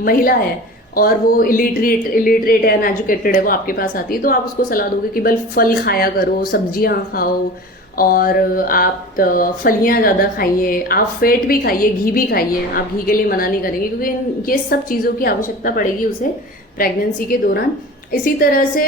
महिला है और वो इलिटरेट है, अनएजुकेटेड है, वो आपके पास आती है तो आप उसको सलाह दोगे कि बल फल खाया करो, सब्जियां खाओ और आप फलियां ज़्यादा खाइए, आप फैट भी खाइए, घी भी खाइए। आप घी के लिए मना नहीं करेंगे क्योंकि ये सब चीज़ों की आवश्यकता पड़ेगी उसे प्रेगनेंसी के दौरान। इसी तरह से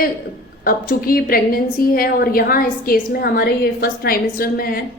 अब चूंकि प्रेगनेंसी है और यहाँ इस केस में हमारे ये फर्स्ट ट्राइमेस्टर में है,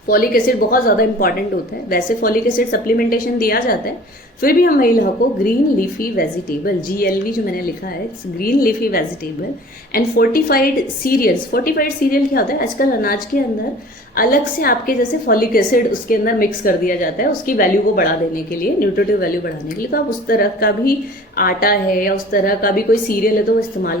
फॉलिक एसिड बहुत ज़्यादा इंपॉर्टेंट होता है। वैसे फॉलिक एसिड सप्लीमेंटेशन दिया जाता है, फिर भी हम महिला को ग्रीन लीफी वेजिटेबल, GLV जो मैंने लिखा है, green leafy vegetable and fortified cereals. Fortified cereal क्या होता है? आजकल अनाज के अंदर अलग से आपके जैसे फॉलिक एसिड उसके अंदर मिक्स कर दिया जाता है उसकी वैल्यू को बढ़ा देने के लिए, न्यूट्रिटिव वैल्यू बढ़ाने के लिए। तो आप उस तरह का भी आटा है या उस तरह का भी कोई सीरियल है तो वो इस्तेमाल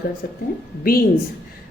कर सकते हैं।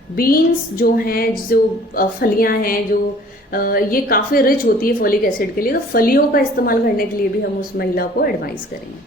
बीन्स जो हैं, जो फलियां हैं, जो ये काफ़ी रिच होती है फॉलिक एसिड के लिए, तो फलियों का इस्तेमाल करने के लिए भी हम उस महिला को एडवाइस करेंगे।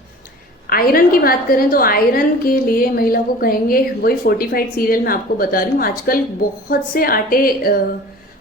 आयरन की बात करें तो आयरन के लिए महिला को कहेंगे वही फोर्टिफाइड सीरियल मैं आपको बता रही हूँ। आजकल बहुत से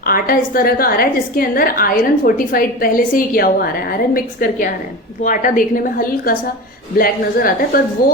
आटा इस तरह का आ रहा है जिसके अंदर आयरन फोर्टिफाइड पहले से ही किया हुआ आ रहा है, आयरन मिक्स करके आ रहा है। वो आटा देखने में हल्का सा ब्लैक नजर आता है पर वो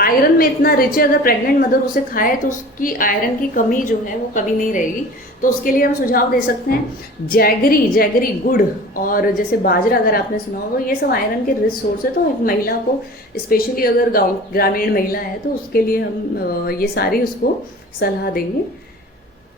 आयरन में इतना रिच है, अगर प्रेग्नेंट मदर उसे खाए तो उसकी आयरन की कमी जो है वो कभी नहीं रहेगी। तो उसके लिए हम सुझाव दे सकते हैं जैगरी गुड़ और जैसे बाजरा, अगर आपने सुना हो, तो ये सब आयरन के रिच सोर्स है। तो एक महिला को स्पेशली अगर ग्रामीण महिला है तो उसके लिए हम ये सारी उसको सलाह देंगे।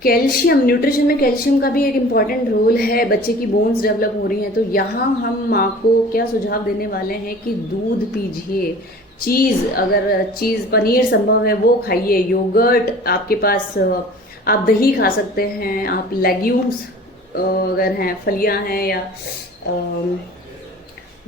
कैल्शियम, न्यूट्रिशन में कैल्शियम का भी एक इम्पॉर्टेंट रोल है। बच्चे की बोन्स डेवलप हो रही हैं तो यहाँ हम माँ को क्या सुझाव देने वाले हैं कि दूध पीजिए, चीज़ पनीर संभव है वो खाइए, योगर्ट आपके पास, आप दही खा सकते हैं, आप लेग्यूम्स अगर हैं, फलियां हैं या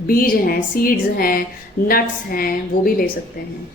बीज हैं, सीड्स हैं, नट्स हैं, वो भी ले सकते हैं।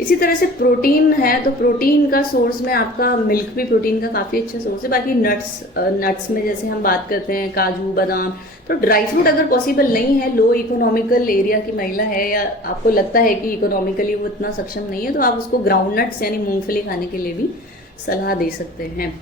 इसी तरह से प्रोटीन है तो प्रोटीन का सोर्स में आपका मिल्क भी प्रोटीन का काफ़ी अच्छा सोर्स है। बाकी नट्स में जैसे हम बात करते हैं काजू, बादाम, तो ड्राई फ्रूट अगर पॉसिबल नहीं है, लो इकोनॉमिकल एरिया की महिला है या आपको लगता है कि इकोनॉमिकली वो इतना सक्षम नहीं है तो आप उसको ग्राउंड नट्स यानी मूंगफली खाने के लिए भी सलाह दे सकते हैं।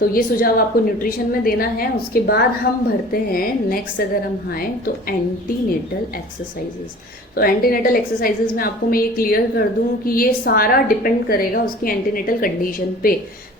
तो ये सुझाव आपको न्यूट्रिशन में देना है। उसके बाद हम भरते हैं नेक्स्ट, अगर हम आए तो एंटीनेटल एक्सरसाइजेस। तो एंटीनेटल एक्सरसाइजेस में आपको मैं ये क्लियर कर दूं कि ये सारा डिपेंड करेगा उसकी एंटीनेटल कंडीशन पे।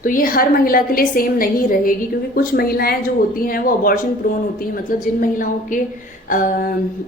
तो ये हर महिला के लिए सेम नहीं रहेगी क्योंकि कुछ महिलाएं जो होती हैं वो अबॉर्शन प्रोन होती हैं, मतलब जिन महिलाओं के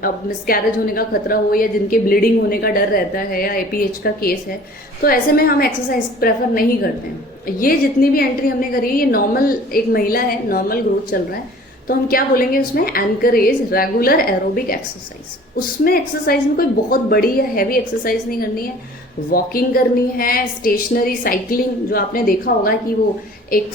अब मिसकैरेज होने का खतरा हो या जिनके ब्लीडिंग होने का डर रहता है या APH का केस है, तो ऐसे में हम एक्सरसाइज प्रेफर नहीं करते हैं। ये जितनी भी एंट्री हमने करी है ये नॉर्मल, एक महिला है, नॉर्मल ग्रोथ चल रहा है, तो हम क्या बोलेंगे उसमें, एनकरेज रेगुलर एरोबिक एक्सरसाइज। उसमें एक्सरसाइज में कोई बहुत बड़ी या हैवी एक्सरसाइज नहीं करनी है, वॉकिंग करनी है, स्टेशनरी साइकिलिंग, जो आपने देखा होगा कि वो एक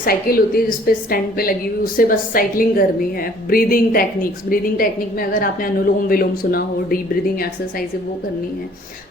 साइकिल होती है जिसपे स्टैंड पे लगी हुई, उससे बस साइकिलिंग करनी है। ब्रीदिंग टेक्निक में अगर आपने अनुलोम विलोम सुना हो, डीप ब्रीदिंग एक्सरसाइज है वो करनी है।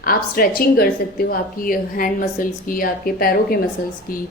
आप स्ट्रेचिंग कर सकते हो आपकी हैंड मसल्स की, आपके पैरों के मसल्स की,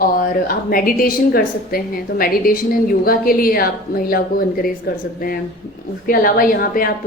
और आप मेडिटेशन कर सकते हैं। तो मेडिटेशन एंड योगा के लिए आप महिला को इनकरेज कर सकते हैं। उसके अलावा यहाँ पे आप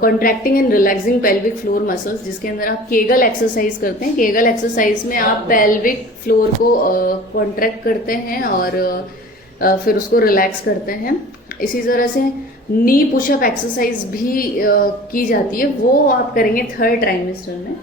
contracting and relaxing pelvic floor muscles, जिसके अंदर आप केगल एक्सरसाइज करते हैं। केगल एक्सरसाइज में आप पेल्विक फ्लोर को कॉन्ट्रैक्ट करते हैं और फिर उसको रिलैक्स करते हैं। इसी तरह से नी पुशअप एक्सरसाइज भी की जाती है, वो आप करेंगे थर्ड ट्राइमेस्टर में।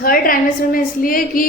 थर्ड ट्राइमेस्टर में इसलिए कि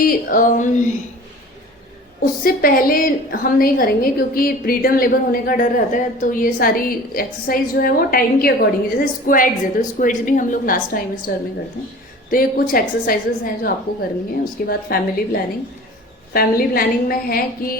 उससे पहले हम नहीं करेंगे क्योंकि प्रीटर्म लेबर होने का डर रहता है। तो ये सारी एक्सरसाइज जो है वो टाइम के अकॉर्डिंग है। जैसे स्क्वाड्स है तो स्क्वाड्स भी हम लोग लास्ट ट्राइमेस्टर में करते हैं। तो ये कुछ एक्सरसाइजेस हैं जो आपको करनी है। उसके बाद फैमिली प्लानिंग में है कि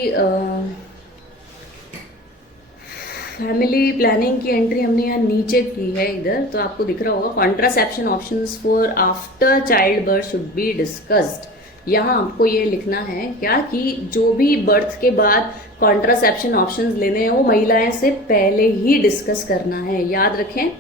फैमिली प्लानिंग की एंट्री हमने यहाँ नीचे की है इधर, तो आपको दिख रहा होगा contraception options for after child birth should be discussed. यहाँ आपको ये लिखना है क्या कि जो भी बर्थ के बाद कॉन्ट्रासेप्शन ऑप्शंस लेने हैं वो महिलाएं से पहले ही डिस्कस करना है। याद रखें,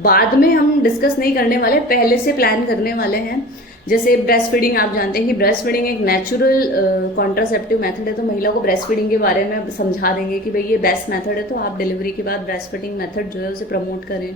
बाद में हम डिस्कस नहीं करने वाले, पहले से प्लान करने वाले हैं। जैसे ब्रेस्ट फीडिंग, आप जानते हैं कि ब्रेस्ट फीडिंग एक नेचुरल कॉन्ट्रासेप्टिव मेथड है, तो महिला को ब्रेस्ट फीडिंग के बारे में समझा देंगे कि भाई ये बेस्ट मेथड है, तो आप डिलीवरी के बाद ब्रेस्ट फीडिंग मेथड जो है उसे प्रमोट करें।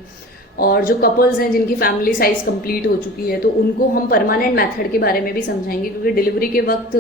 और जो कपल्स हैं जिनकी फैमिली साइज कंप्लीट हो चुकी है तो उनको हम परमानेंट मेथड के बारे में भी समझाएंगे, क्योंकि डिलीवरी के वक्त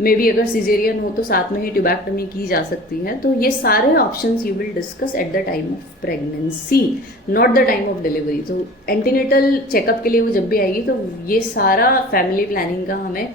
में भी अगर सिजेरियन हो तो साथ में ही ट्यूबैक्टमी की जा सकती है। तो ये सारे options you will discuss at the time of pregnancy, not the time of delivery. तो एंटीनेटल चेकअप के लिए वो जब भी आएगी तो ये सारा फैमिली प्लानिंग का हमें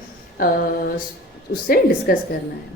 उससे डिस्कस करना है।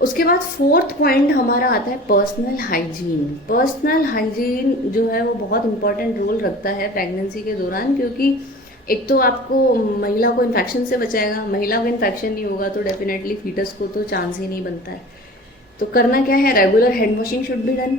उसके बाद फोर्थ पॉइंट हमारा आता है पर्सनल हाइजीन। पर्सनल हाइजीन जो है वो बहुत इंपॉर्टेंट रोल रखता है प्रेगनेंसी के दौरान, क्योंकि एक तो आपको महिला को इन्फेक्शन से बचाएगा, महिला को इन्फेक्शन नहीं होगा तो डेफिनेटली फीटस को तो चांस ही नहीं बनता है। तो करना क्या है, regular hand washing should be done,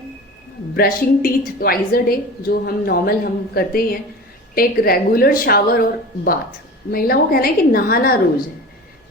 brushing teeth twice a day जो हम नॉर्मल हम करते ही हैं, टेक रेगुलर शावर और बाथ। महिला को कहना है कि नहाना रोज है,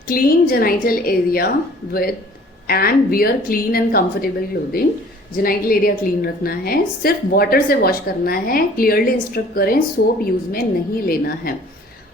clean genital area with and wear clean and comfortable clothing. Genital area clean रखना है, सिर्फ वाटर से वॉश करना है, क्लियरली इंस्ट्रक्ट करें, सोप यूज में नहीं लेना है।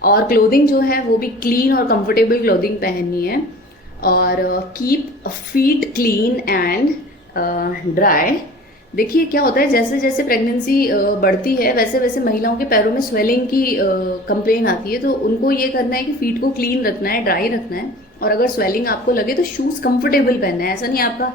और क्लोथिंग जो है वो भी क्लीन और कंफर्टेबल क्लोथिंग पहननी है। और keep feet clean and dry. देखिए क्या होता है, जैसे जैसे प्रेगनेंसी बढ़ती है वैसे वैसे महिलाओं के पैरों में स्वेलिंग की कंप्लेन आती है, तो उनको ये करना है कि फीट को क्लीन रखना है, ड्राई रखना है। और अगर स्वेलिंग आपको लगे तो शूज कंफर्टेबल पहनना है। ऐसा नहीं आपका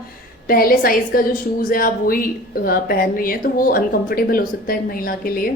पहले साइज का जो शूज है आप वही पहन रही है तो वो अनकंफर्टेबल हो सकता है महिला के लिए।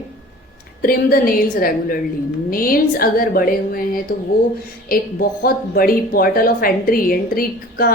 Trim the nails regularly. Nails अगर बड़े हुए हैं तो वो एक बहुत बड़ी पोर्टल ऑफ एंट्री का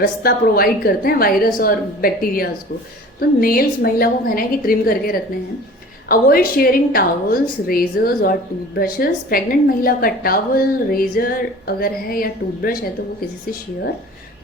रास्ता प्रोवाइड करते हैं वायरस और बैक्टीरियाज को। तो नेल्स महिला को कहना है कि ट्रिम करके रखने हैं। अवॉइड शेयरिंग टावल्स, रेजर्स और टूथब्रशेस। प्रेग्नेंट महिला का टावल, रेजर अगर है या टूथब्रश है तो वो किसी से शेयर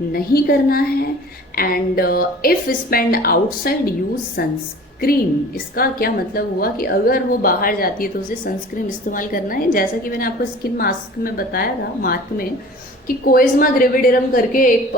नहीं करना है। And if spend outside use sunscreen. इसका क्या मतलब हुआ कि अगर वो बाहर जाती है तो उसे सनस्क्रीन इस्तेमाल करना है। जैसा कि मैंने आपको स्किन मास्क में बताया था, मार्क में, कि कोएज्मा ग्रेविडेरम करके एक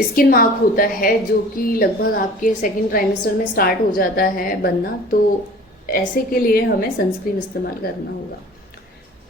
स्किन मार्क होता है जो कि लगभग आपके सेकेंड ट्राइमेस्टर में स्टार्ट हो जाता है बनना, तो ऐसे के लिए हमें सनस्क्रीन इस्तेमाल करना होगा।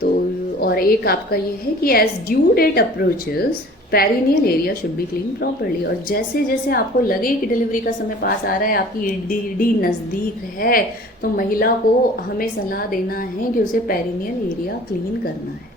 तो और एक आपका ये है कि as due date approaches perineal area should be clean properly. और जैसे जैसे आपको लगे कि डिलीवरी का समय पास आ रहा है, आपकी ईडी नज़दीक है, तो महिला को हमें सलाह देना है कि उसे पेरिनियल एरिया क्लीन करना है।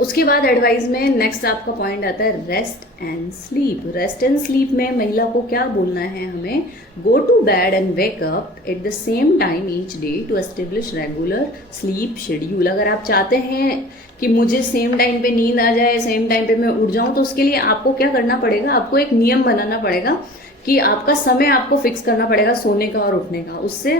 उसके बाद एडवाइस में नेक्स्ट आपका पॉइंट आता है rest and sleep. Rest and sleep में महिला को क्या बोलना है हमें, go to bed and wake up at the same time each day to establish regular sleep schedule. अगर आप चाहते हैं कि मुझे सेम टाइम पे नींद आ जाए, सेम टाइम पे मैं उठ जाऊं, तो उसके लिए आपको क्या करना पड़ेगा, आपको एक नियम बनाना पड़ेगा कि आपका समय आपको फिक्स करना पड़ेगा सोने का और उठने का। उससे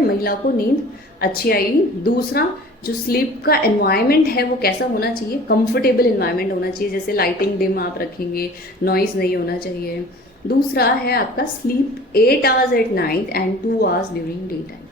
महिला को नींद अच्छी आएगी। दूसरा, जो स्लीप का एनवायरनमेंट है वो कैसा होना चाहिए, कंफर्टेबल एनवायरनमेंट होना चाहिए, जैसे लाइटिंग डिम आप रखेंगे, नॉइज नहीं होना चाहिए। दूसरा है आपका sleep 8 hours at night and 2 hours during day time.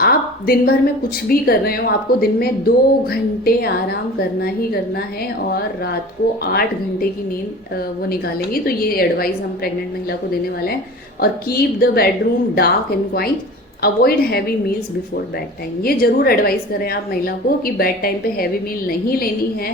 आप दिन भर में कुछ भी कर रहे हो, आपको दिन में 2 घंटे आराम करना ही करना है और रात को 8 घंटे की नींद वो निकालेंगी। तो ये एडवाइस हम प्रेग्नेंट महिला को देने वाले हैं। और keep the bedroom dark and quite. Avoid heavy meals before bed time. ये जरूर एडवाइस करें आप महिला को कि बेड टाइम पे हैवी मील नहीं लेनी है।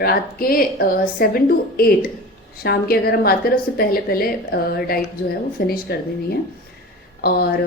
रात के 7 to 8 शाम की अगर हम बात करें उससे पहले डाइट जो है वो फिनिश कर देनी है। और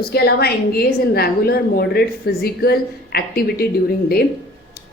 उसके अलावा engage in regular moderate physical activity during day.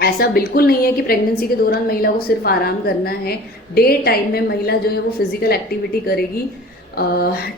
ऐसा बिल्कुल नहीं है कि प्रेगनेंसी के दौरान महिला को सिर्फ आराम करना है। डे टाइम में महिला जो है वो फिजिकल एक्टिविटी करेगी।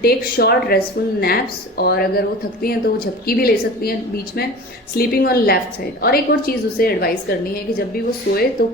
टेक शॉर्ट रेस्टफुल नैप्स, और अगर वो थकती हैं तो वो झपकी भी ले सकती हैं बीच में। Sleeping on left side. और एक और चीज़ उसे एडवाइस करनी है कि जब भी वो सोए तो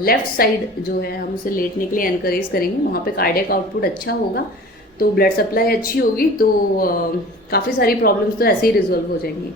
लेफ्ट साइड जो है हम उसे लेटने के लिए एनकरेज करेंगे, वहाँ पे कार्डियक आउटपुट अच्छा होगा, तो ब्लड सप्लाई अच्छी होगी, तो काफ़ी सारी प्रॉब्लम्स तो ऐसे ही रिजॉल्व हो जाएंगी।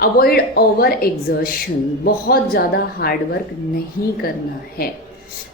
Avoid over exertion. बहुत ज़्यादा हार्डवर्क नहीं करना है।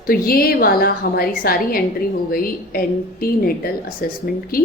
तो ये वाला हमारी सारी एंट्री हो गई एंटीनेटल असेसमेंट की।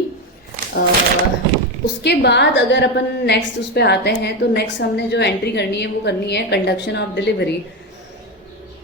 उसके बाद अगर अपन नेक्स्ट उस पर आते हैं तो नेक्स्ट हमने जो एंट्री करनी है वो करनी है conduction of delivery.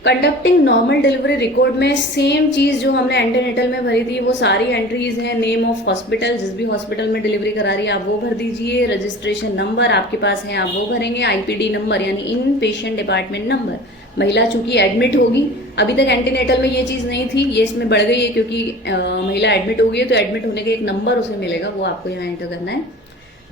Conducting normal delivery record में सेम चीज जो हमने एंटीनेटल में भरी थी वो सारी एंट्रीज हैं। नेम ऑफ हॉस्पिटल, जिस भी हॉस्पिटल में डिलीवरी करा रही है आप वो भर दीजिए। रजिस्ट्रेशन नंबर आपके पास है आप वो भरेंगे। आईपीडी नंबर यानी इन पेशेंट डिपार्टमेंट नंबर। महिला चूंकि एडमिट होगी, अभी तक एंटीनेटल में ये चीज़ नहीं थी, ये इसमें बढ़ गई है क्योंकि महिला एडमिट हो गई है तो एडमिट होने का एक नंबर उसे मिलेगा, वो आपको यहाँ एंटर करना है।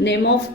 नेम ऑफ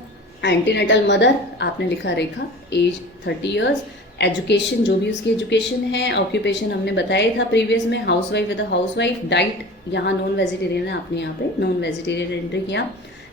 एंटीनेटल मदर आपने लिखा रेखा, एज 30 ईयर्स। एजुकेशन जो भी उसकी एजुकेशन है। ऑक्यूपेशन हमने बताया था प्रीवियस में, हाउसवाइफ है तो हाउसवाइफ। डाइट यहाँ नॉन वेजिटेरियन है, आपने यहाँ पे नॉन वेजिटेरियन एंट्री किया।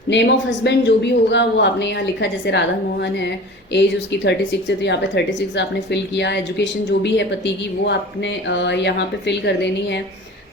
नेम ऑफ हस्बैंड जो भी होगा वो आपने यहाँ लिखा, जैसे राधा मोहन है, एज उसकी 36 है तो यहाँ पे 36 आपने फिल किया। एजुकेशन जो भी है पति की वो आपने यहाँ पे फिल कर देनी है।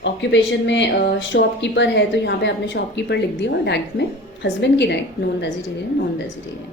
ऑक्यूपेशन में शॉपकीपर है तो यहाँ पे आपने शॉपकीपर लिख दिया। और डाइट में हस्बैंड की डाइट नॉन वेजिटेरियन।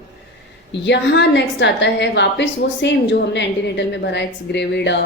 यहाँ नेक्स्ट आता है वापस वो सेम जो हमने एंटीनेटल में भरा, इट्स ग्रेविडा।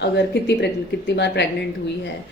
अगर कितनी बार प्रेग्नेंट हुई है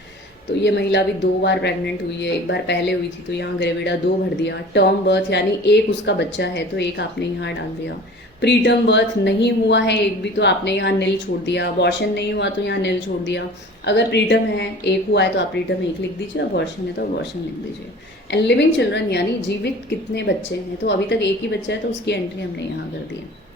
तो ये महिला भी 2 बार प्रेग्नेंट हुई है, 1 बार पहले हुई थी तो यहाँ ग्रेविडा 2 भर दिया। टर्म बर्थ यानी एक उसका बच्चा है तो एक आपने यहाँ डाल दिया। प्री टर्म बर्थ नहीं हुआ है एक भी तो आपने यहाँ नील छोड़ दिया। अबॉर्शन नहीं हुआ तो यहाँ नील छोड़ दिया। अगर प्री टर्म है, एक हुआ है तो आप प्री टर्म 1 लिख दीजिए, अबॉर्शन है तो अबॉर्शन लिख दीजिए। एंड लिविंग चिल्ड्रन यानी जीवित कितने बच्चे हैं, तो अभी तक एक ही बच्चा है तो उसकी एंट्री हमने यहाँ कर दी है।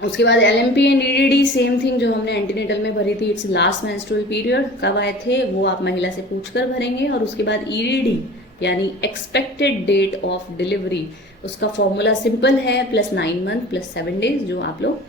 उसके बाद LMP and EDD same thing जो हमने एंटीनेटल में भरी थी, इट्स लास्ट मेंस्ट्रुअल पीरियड, कब आए थे वो आप महिला से पूछकर भरेंगे। और उसके बाद EDD यानी एक्सपेक्टेड डेट ऑफ डिलीवरी, उसका फॉर्मूला सिंपल है, +9 मंथ +7 डेज, जो आप लोग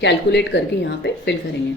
कैलकुलेट करके यहाँ पे फिल करेंगे।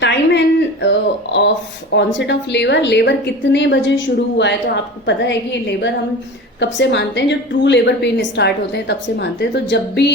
Time and of onset of labour, labour कितने बजे शुरू हुआ है, तो आपको पता है कि लेबर हम कब से मानते हैं, जो ट्रू लेबर पेन स्टार्ट होते हैं तब से मानते हैं। तो जब भी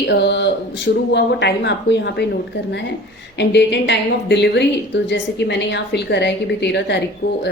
शुरू हुआ वो टाइम आपको यहाँ पे नोट करना है। And date and time of delivery, तो जैसे कि मैंने यहाँ फिल करा है कि भाई 13 तारीख को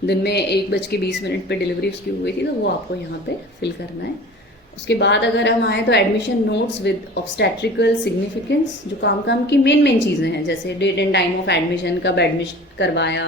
दिन में 1:20 पे डिलीवरी उसकी हुई थी, तो वो आपको यहाँ पे फिल करना है। उसके बाद अगर हम आए तो admission notes with obstetrical significance, जो काम की मेन चीज़ें हैं, जैसे date and time of admission, कब एडमिशन करवाया,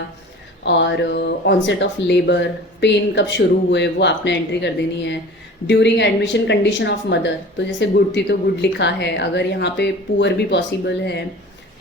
और ऑनसेट ऑफ लेबर, पेन कब शुरू हुए वो आपने एंट्री कर देनी है। During admission condition of mother, तो जैसे गुड थी तो गुड लिखा है, अगर यहाँ पे पुअर भी पॉसिबल है,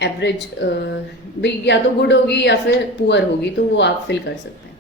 एवरेज भी या तो गुड होगी या फिर पुअर होगी तो वो आप फिल कर सकते हैं।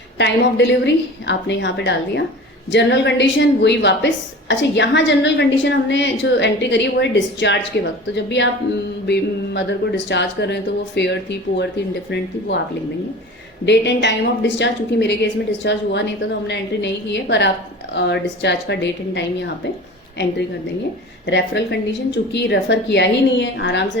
टाइम ऑफ डिलीवरी आपने यहाँ पे डाल दिया। जनरल कंडीशन वही वापस, अच्छा यहाँ जनरल कंडीशन हमने जो एंट्री करी है वो है डिस्चार्ज के वक्त, तो जब भी आप मदर को डिस्चार्ज कर रहे हैं तो वो फेयर थी, पुअर थी, इंडिफरेंट थी, वो आप लिख देंगे। Date and time of discharge, चूंकि मेरे केस में डिस्चार्ज हुआ नहीं था तो हमने एंट्री नहीं की है, पर आप डिस्चार्ज का डेट एंड टाइम यहाँ पे एंट्री कर देंगे। रेफरल कंडीशन, चूंकि रेफर किया ही नहीं है, आराम से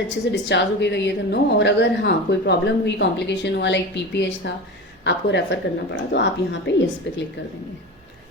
अच्छे से डिस्चार्ज हो गई है तो नो, और अगर हाँ कोई प्रॉब्लम हुई, कॉम्प्लिकेशन हुआ, लाइक PPH था, आपको रेफर करना पड़ा, तो आप यहाँ पे यस पे क्लिक कर देंगे,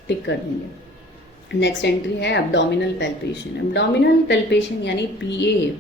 टिक कर देंगे। नेक्स्ट एंट्री है एब्डोमिनल पैल्पेशन। एब्डोमिनल पैल्पेशन यानी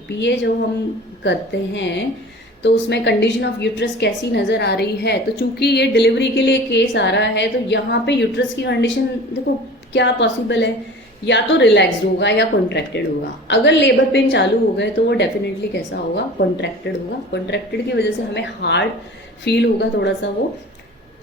PA जो हम करते हैं तो उसमें कंडीशन ऑफ यूट्रस कैसी नजर आ रही है, तो चूंकि ये डिलीवरी के लिए केस आ रहा है तो यहाँ पे यूट्रस की कंडीशन देखो क्या पॉसिबल है, या तो रिलैक्स्ड होगा या कॉन्ट्रैक्टेड होगा। अगर लेबर पेन चालू हो गए तो वो डेफिनेटली कैसा होगा, कॉन्ट्रैक्टेड होगा। कॉन्ट्रैक्टेड की वजह से हमें हार्ड फील होगा थोड़ा सा वो।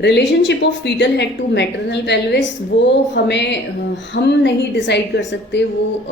Relationship of fetal head to maternal pelvis, वो हमें हम नहीं डिसाइड कर सकते, वो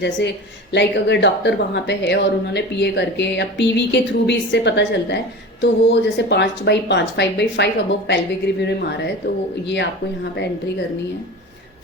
जैसे लाइक अगर डॉक्टर वहाँ पे है और उन्होंने PA करके या PV के थ्रू भी इससे पता चलता है, तो वो जैसे 5/5 5/5 अबव पेल्विक रिव्यूम आ रहा है तो ये आपको यहाँ पे एंट्री करनी है।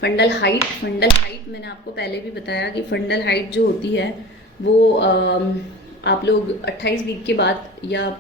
फंडल हाइट, मैंने आपको पहले भी बताया कि फंडल हाइट जो होती है वो आप लोग 28 वीक के बाद या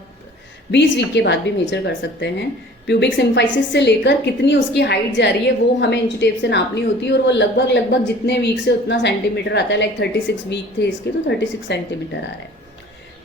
20 वीक के बाद भी मेजर कर सकते हैं। प्यूबिक सिम्फाइसिस से लेकर कितनी उसकी हाइट जा रही है वो हमें इंच टेप से नापनी होती है, और वो लगभग जितने वीक से उतना सेंटीमीटर आता है। लाइक 36 वीक थे इसके तो 36 सेंटीमीटर आ रहा है।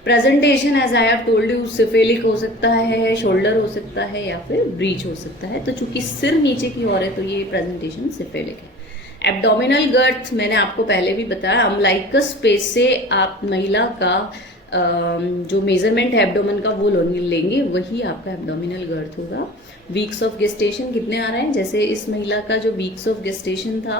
Presentation as I have told you, cephalic हो सकता है, शोल्डर हो सकता है, या फिर ब्रीच हो सकता है। तो चूंकि सिर नीचे की ओर है तो ये प्रेजेंटेशन सिफेलिक है। एब्डोमिनल गर्थ मैंने आपको पहले भी बताया, अम्लाइकस स्पेस से आप महिला का जो मेजरमेंट है एब्डोमेन का वो लेंगे, वही आपका एब्डोमिनल गर्थ होगा। वीक्स ऑफ गेस्टेशन कितने आ रहे हैं, जैसे इस महिला का जो वीक्स ऑफ गेस्टेशन था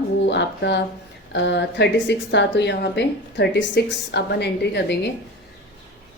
वो आपका 36 था, तो यहाँ पे 36 अपन एंट्री कर देंगे।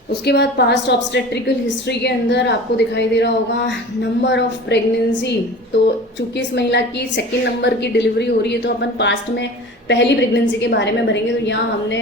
उसके बाद पास्ट ऑब्स्टेट्रिकल हिस्ट्री के अंदर आपको दिखाई दे रहा होगा नंबर ऑफ प्रेगनेंसी। तो चूंकि इस महिला की सेकंड नंबर की डिलीवरी हो रही है तो अपन पास्ट में पहली प्रेगनेंसी के बारे में भरेंगे। तो यहाँ हमने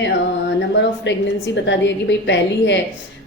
नंबर ऑफ प्रेगनेंसी बता दिया कि भाई पहली है।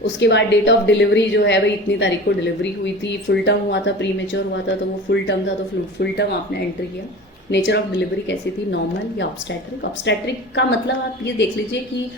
उसके बाद डेट ऑफ डिलीवरी जो है भाई इतनी तारीख को डिलीवरी हुई थी, फुल टर्म हुआ था, प्री मेच्योर हुआ था तो वो फुल टर्म था, तो फुल टर्म आपने एंट्री किया। नेचर ऑफ डिलीवरी कैसी थी, नॉर्मल या ऑब्स्टेट्रिक। ऑब्स्टेट्रिक का मतलब आप ये देख लीजिए कि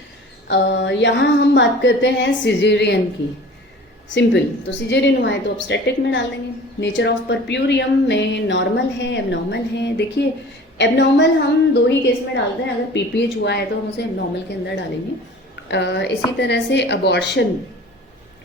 यहाँ हम बात करते हैं सिजेरियन की, सिंपल। तो सिजेरियन हुआ है तो ऑब्स्टेट्रिक में डाल देंगे। नेचर ऑफ परप्यूरियम में नॉर्मल है, एबनॉर्मल है। देखिए एबनॉर्मल हम दो ही केस में डालते हैं, अगर पीपीएच हुआ है तो हम उसे एबनॉर्मल के अंदर डालेंगे। इसी तरह से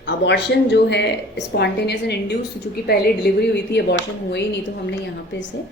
अबॉर्शन जो है स्पॉन्टेनियस एंड इंड्यूस, चूँकि पहले डिलीवरी हुई थी, अबॉर्शन हुआ ही नहीं तो हमने यहाँ पे इसे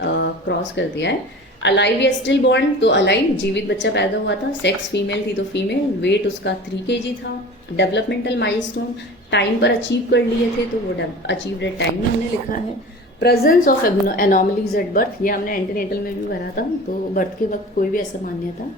क्रॉस कर दिया है। अलाइव या स्टिल बॉर्न, तो अलाइव जीवित बच्चा पैदा हुआ था, सेक्स फीमेल थी तो फीमेल, वेट उसका 3 kg था। डेवलपमेंटल माइलस्टोन टाइम पर अचीव कर लिए थे तो वो अचीव्ड एट टाइम में हमने लिखा है। Presence of anomalies at birth, ये हमने एंटीनेटल में भी भरा था, तो बर्थ के वक्त कोई भी असामान्यता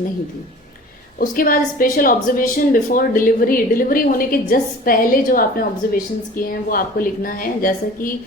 नहीं थी। उसके बाद special observation before delivery, delivery होने के जस्ट पहले जो आपने ऑब्जर्वेशंस किए हैं वो आपको लिखना है। जैसा कि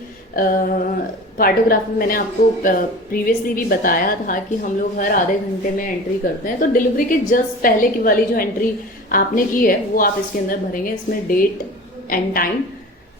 पार्टोग्राफ में मैंने आपको प्रीवियसली भी बताया था कि हम लोग हर आधे घंटे में एंट्री करते हैं, तो डिलीवरी के जस्ट पहले की वाली जो एंट्री आपने की है वो आप इसके अंदर भरेंगे। इसमें डेट एंड टाइम,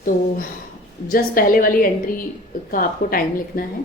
तो जस्ट पहले वाली एंट्री का आपको टाइम लिखना है।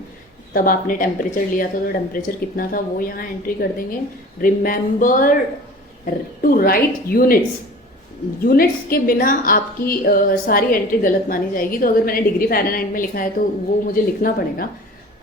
तब आपने टेम्परेचर लिया था तो टेम्परेचर कितना था वो यहाँ एंट्री कर देंगे। Remember to write units, units के बिना आपकी सारी एंट्री गलत मानी जाएगी। तो अगर मैंने डिग्री फ़ारेनहाइट में लिखा है तो वो मुझे लिखना पड़ेगा।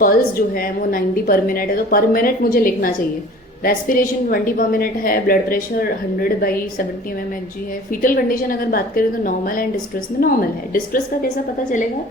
पल्स जो है वो 90 पर मिनट है तो पर मिनट मुझे लिखना चाहिए। रेस्पिरेशन 20 पर मिनट है। ब्लड प्रेशर 100/70 mmHg है। फीटल कंडीशन अगर बात करें तो नॉर्मल एंड डिस्ट्रेस में नॉर्मल है। डिस्ट्रेस का कैसा पता चलेगा,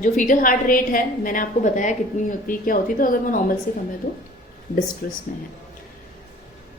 जो फीटल हार्ट रेट है मैंने आपको बताया कितनी होती है क्या होती है, तो अगर वो नॉर्मल से कम है तो डिस्ट्रेस में है।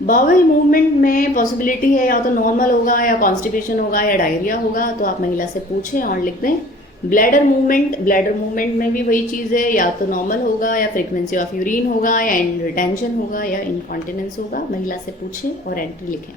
बाउल मूवमेंट में पॉसिबिलिटी है या तो नॉर्मल होगा या कॉन्स्टिपेशन होगा या डायरिया होगा, तो आप महिला से पूछें और लिख दें। ब्लैडर मूवमेंट में भी वही चीज़ है, या तो नॉर्मल होगा या फ्रीक्वेंसी ऑफ यूरिन होगा या रिटेंशन होगा या इनकॉन्टिनेंस होगा। महिला से पूछें और एंट्री लिखें।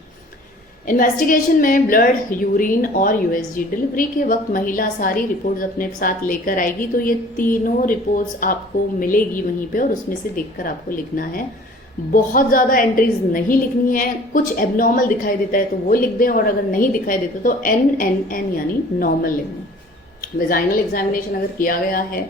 इन्वेस्टिगेशन में ब्लड, यूरिन और यूएसजी। डिलीवरी के वक्त महिला सारी रिपोर्ट्स अपने साथ लेकर आएगी, तो ये तीनों रिपोर्ट्स आपको मिलेगी वहीं पे और उसमें से देखकर आपको लिखना है। बहुत ज़्यादा एंट्रीज नहीं लिखनी है। कुछ एबनॉर्मल दिखाई देता है तो वो लिख दें, और अगर नहीं दिखाई देता तो NNN यानी नॉर्मल लिख दें। वेजाइनल एग्जामिनेशन अगर किया गया है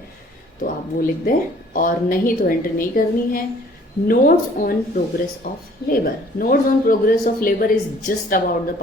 तो आप वो लिख दें, और नहीं तो एंट्री नहीं करनी है। Notes on progress of labour, notes on progress of labour is just about the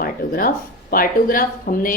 partograph हमने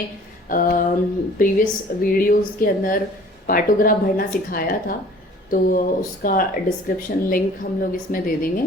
प्रीवियस वीडियोस के अंदर पार्टोग्राफ भरना सिखाया था, तो उसका डिस्क्रिप्शन लिंक हम लोग इसमें दे देंगे।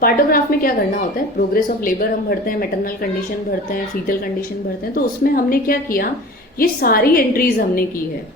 पार्टोग्राफ में क्या करना होता है, प्रोग्रेस ऑफ लेबर हम भरते हैं, मैटरनल कंडीशन भरते हैं, फीटल कंडीशन भरते हैं। तो उसमें हमने क्या किया, ये सारी एंट्रीज हमने की है।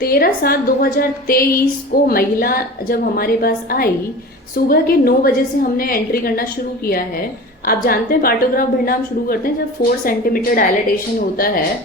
13/7/2023 को महिला जब हमारे पास आई, सुबह के 9 बजे से हमने एंट्री करना शुरू किया है। आप जानते हैं पार्टोग्राफ भरना हम शुरू करते हैं जब 4 सेंटीमीटर डायलेटेशन होता है।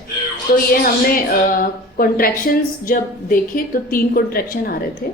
तो ये हमने कॉन्ट्रैक्शंस जब देखे तो 3 कॉन्ट्रैक्शन आ रहे थे।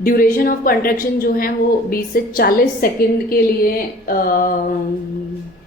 ड्यूरेशन ऑफ कॉन्ट्रैक्शन जो है वो 20 से 40 सेकेंड के लिए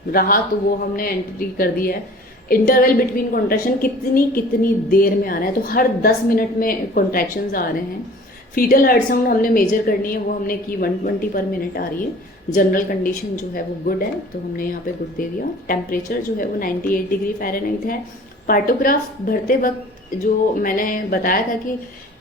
रहा, तो वो हमने एंट्री कर दी है। इंटरवल बिटवीन कॉन्ट्रैक्शन कितनी देर में आ रहा है, तो हर 10 मिनट में कॉन्ट्रैक्शंस आ रहे हैं। फीटल हार्ट साउंड हमने मेजर करनी है, वो हमने की 120 पर मिनट आ रही है। जनरल कंडीशन जो है वो गुड है, तो हमने यहाँ पे गुड दे दिया। टेम्परेचर जो है वो 98 डिग्री फ़ारेनहाइट है। पार्टोग्राफ भरते वक्त जो मैंने बताया था कि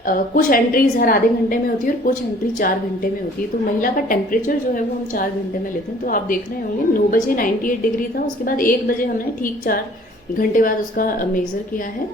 कुछ एंट्रीज हर आधे घंटे में होती है और कुछ एंट्री 4 घंटे में होती है। तो महिला का टेम्परेचर जो है वो हम 4 घंटे में लेते हैं। तो आप देख रहे होंगे 9 बजे 98 डिग्री था, उसके बाद 1 बजे हमने ठीक 4 घंटे बाद उसका मेज़र किया है।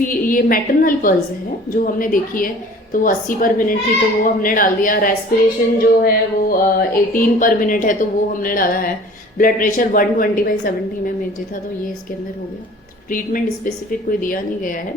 ये मैटरनल पल्स है जो हमने देखी है, तो वो 80 पर मिनट थी तो वो हमने डाल दिया। रेस्पिरेशन जो है वो 18 पर मिनट है तो वो हमने डाला है। ब्लड प्रेशर 120/70 mmHg था, तो ये इसके अंदर हो गया। ट्रीटमेंट स्पेसिफिक कोई दिया नहीं गया है।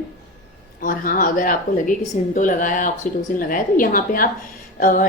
और हाँ, अगर आपको लगे कि सिंटो लगाया, ऑक्सीटोसिन लगाया, तो यहाँ पे आप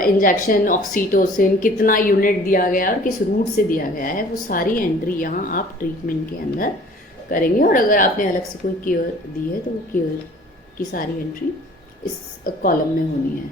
इंजेक्शन ऑक्सीटोसिन कितना यूनिट दिया गया और किस रूट से दिया गया है वो सारी एंट्री यहाँ आप ट्रीटमेंट के अंदर करेंगे। और अगर आपने अलग से कोई केयर दी है तो वो केयर की सारी एंट्री इस कॉलम में होनी है।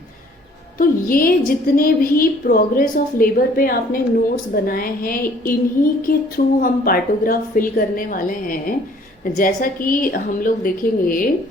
तो ये जितने भी प्रोग्रेस ऑफ लेबर पे आपने नोट्स बनाए हैं, इन्हीं के थ्रू हम पार्टोग्राफ फिल करने वाले हैं। जैसा कि हम लोग देखेंगे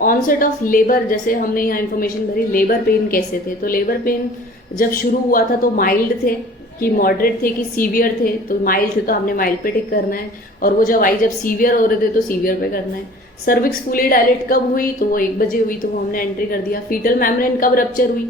ऑनसेट ऑफ लेबर, जैसे हमने यहाँ इन्फॉर्मेशन भरी लेबर पेन कैसे थे, तो लेबर पेन जब शुरू हुआ था तो माइल्ड थे कि मॉडरेट थे कि सीवियर थे, तो माइल्ड थे तो हमने माइल्ड पे टिक करना है, और वो जब सीवियर हो रहे थे तो सीवियर पे करना है। सर्विक्स फुली डायलेट कब हुई, तो वो 1 बजे हुई, तो वो हमने एंट्री कर दिया। फीटल मेम्ब्रेन कब रप्चर हुई,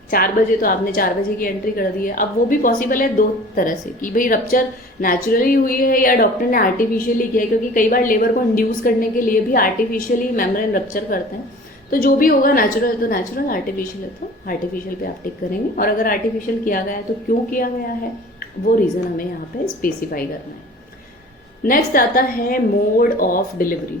4 बजे, तो आपने 4 बजे की एंट्री कर दी है। अब वो भी पॉसिबल है 2 तरह से कि भाई रप्चर नेचुरली हुई है या डॉक्टर ने आर्टिफिशियली किया है, क्योंकि कई बार लेबर को इंड्यूस करने के लिए भी आर्टिफिशियली मेम्ब्रेन रप्चर करते हैं। तो जो भी होगा नेचुरल है तो नेचुरल, आर्टिफिशियल है तो आर्टिफिशियल पे आप टिक करेंगे। और अगर आर्टिफिशियल किया गया है तो क्यों किया गया है, वो रीज़न हमें यहाँ पे स्पेसिफाई करना है। नेक्स्ट आता है मोड ऑफ डिलीवरी।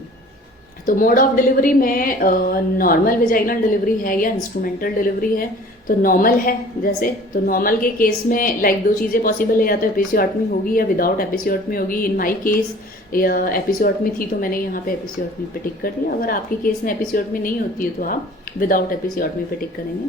तो मोड ऑफ डिलीवरी में नॉर्मल वेजाइनल डिलीवरी है या इंस्ट्रूमेंटल डिलीवरी है, तो नॉर्मल है जैसे, तो नॉर्मल के केस में लाइक 2 चीज़ें पॉसिबल है, या तो एपिसियोटमी होगी या विदाउट एपिसियोटमी होगी। इन माई केस एपिसियोटमी थी तो मैंने यहाँ पे एपिसियोटमी पे टिक कर दिया। अगर आपके केस में एपिसियोटमी नहीं होती है तो आप विदाउट एपिसियोटमी पे टिक करेंगे।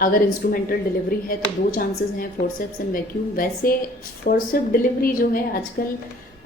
अगर इंस्ट्रूमेंटल डिलीवरी है तो 2 चांसेस हैं, फोर्सेप्स एंड वैक्यूम। वैसे फोर्सेप डिलीवरी जो है आजकल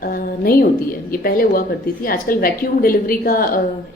नहीं होती है, ये पहले हुआ करती थी। आजकल वैक्यूम डिलीवरी का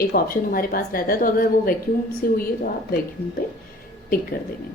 एक ऑप्शन हमारे पास रहता है, तो अगर वो वैक्यूम से हुई है तो आप वैक्यूम पे टिक कर देंगे।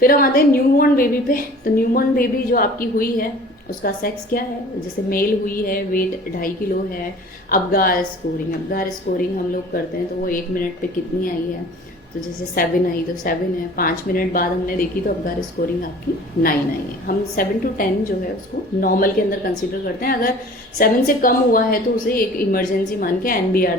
फिर हम आते हैं न्यूबॉर्न बेबी पे। तो न्यूबॉर्न बेबी जो आपकी हुई है उसका सेक्स क्या है, जैसे मेल हुई है, वेट 2.5 किलो है। अबगार स्कोरिंग हम लोग करते हैं, तो वो 1 मिनट पे कितनी आई है, तो जैसे 7 आई तो 7 है। 5 मिनट बाद हमने देखी तो अबगार स्कोरिंग आपकी 9 आई है। हम 7 to 10 जो है उसको नॉर्मल के अंदर कंसीडर करते हैं। अगर 7 से कम हुआ है तो उसे एक इमरजेंसी मान के NBR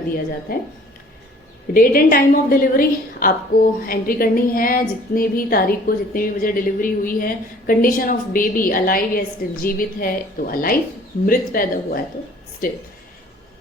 दिया जाता है। Date and time of delivery आपको एंट्री करनी है, जितने भी तारीख को जितने भी बजे डिलीवरी हुई है। कंडीशन ऑफ बेबी अलाइव या स्टिल, जीवित है तो अलाइव, मृत पैदा हुआ है तो स्टिल।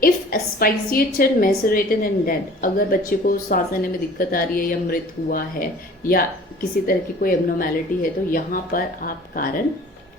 इफ एस्फाइसिएटेड, मैसरेटेड एंड डेड, अगर बच्चे को सांस लेने में दिक्कत आ रही है या मृत हुआ है या किसी तरह की कोई एबनॉर्मैलिटी है तो यहाँ पर आप कारण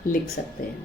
लिख सकते हैं।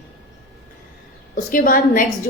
उसके बाद नेक्स्ट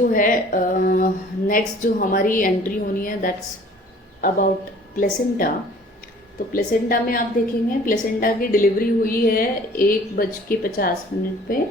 जो हमारी एंट्री होनी है दैट्स अबाउट प्लेसेंटा। तो प्लेसेंटा में आप देखेंगे प्लेसेंटा की डिलीवरी हुई है 1:50 पे।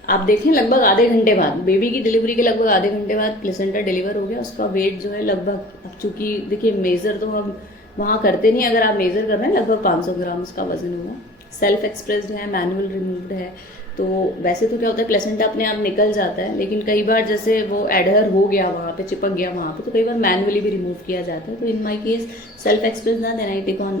आप देखें लगभग आधे घंटे बाद, बेबी की डिलीवरी के लगभग आधे घंटे बाद प्लेसेंटा डिलीवर हो गया। उसका वेट जो है लगभग, अब चूंकि देखिए मेज़र तो हम वहाँ करते नहीं, अगर आप मेज़र कर रहे हैं लगभग 500 ग्राम उसका वजन होगा। सेल्फ एक्सप्रेस्ड है, मैनुअल रिमूव्ड है। तो वैसे तो क्या होता है प्लेसेंटा अपने आप निकल जाता है, लेकिन कई बार जैसे वो एडहर हो गया वहाँ पे, चिपक गया वहाँ पे, तो कई बार मैनुअली भी रिमूव किया जाता है। तो in my case self express ना, then I tick on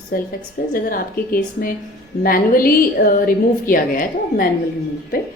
self express. अगर आपके केस में मैनुअली रिमूव किया गया है तो आप मैनुअल रिमूव पे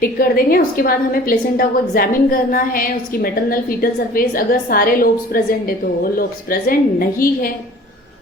टिक कर देंगे। उसके बाद हमें प्लेसेंटा को एग्जामिन करना है, उसकी मेटरनल फीटल सरफेस। अगर सारे लोब्स प्रेजेंट है तो लोब्स प्रेजेंट, नहीं है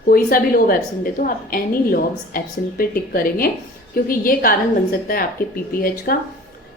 कोई सा भी लोब एब्सेंट है तो आप एनी लोब्स एब्सेंट पे टिक करेंगे, क्योंकि ये कारण बन सकता है आपके PPH का।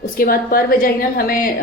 उसके बाद पर वेजाइनल हमें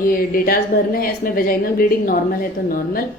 ये डेटाज भरने हैं। इसमें वेजाइनल ब्लीडिंग नॉर्मल है तो नॉर्मल।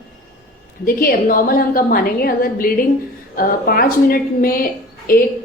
देखिए अब नॉर्मल हम कब मानेंगे, अगर ब्लीडिंग 5 मिनट में 1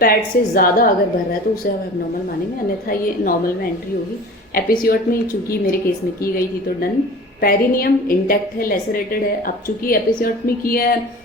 पैड से ज़्यादा अगर भर रहा है तो उसे हम एबनॉर्मल मानेंगे, अन्यथा ये नॉर्मल में एंट्री होगी। एपिसियोटमी चूंकि मेरे केस में की गई थी तो डन। पेरिनियम इंटैक्ट है, लेसरेटेड है। अब चूंकि एपिसियोटमी की है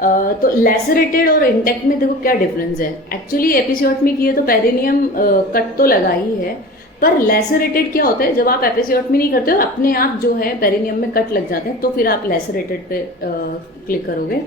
तो लेसरेटेड और इंटैक्ट में देखो क्या डिफरेंस है। एक्चुअली एपिसियोटमी की है तो पेरिनियम कट तो लगा ही है, पर लेसरेटेड क्या होता है, जब आप एपिसियोटमी नहीं करते हो अपने आप जो है पेरिनियम में कट लग जाते हैं, तो फिर आप लेसरेटेड पे क्लिक करोगे।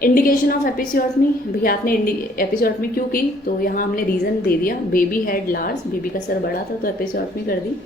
इंडिकेशन ऑफ एपिसियोटमी, भैया आपने एपिसियोटमी क्यों की, तो यहाँ हमने रीजन दे दिया, बेबी हेड लार्ज, बेबी का सर बड़ा था तो एपिसियोटमी कर दी।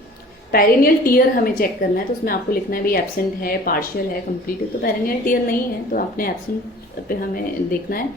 पेरिनियल टीयर हमें चेक करना है, तो उसमें आपको लिखना है भाई एब्सेंट है, पार्शियल है, कंप्लीट है। तो पेरिनियल टीयर नहीं है तो आपने एब्सेंट पे हमें देखना है।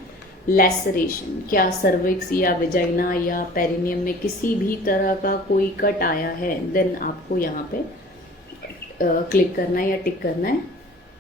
लेसरेशन, क्या सर्विक्स या वेजाइना या पेरिनियम में किसी भी तरह का कोई कट आया है, देन आपको यहाँ पे क्लिक करना है या टिक करना है।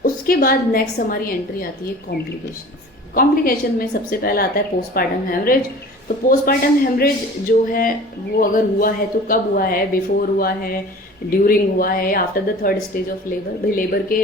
उसके बाद नेक्स्ट हमारी एंट्री आती है कॉम्प्लिकेशन। कॉम्प्लिकेशन में सबसे पहला आता है पोस्टपार्टम हेमरेज। तो पोस्टपार्टम हेमरेज जो है वो अगर हुआ है तो कब हुआ है, बिफोर हुआ है, ड्यूरिंग हुआ है, after the 3rd stage of labour. भाई लेबर के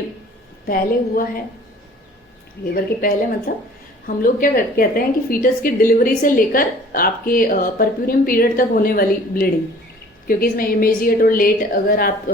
पहले हुआ है, लेबर के पहले मतलब हम लोग क्या कहते हैं कि फीटस की डिलीवरी से लेकर आपके परप्यूरियम पीरियड तक होने वाली ब्लीडिंग, क्योंकि इसमें इमीडिएट और लेट, अगर आप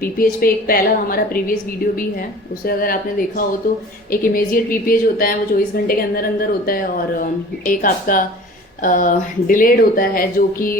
पीपीएच पे एक पहला हमारा प्रीवियस वीडियो भी है, उसे अगर आपने देखा हो तो एक इमीडिएट पीपीएच होता है वो 24 घंटे के अंदर अंदर होता है, और एक आपका डिलेड होता है जो कि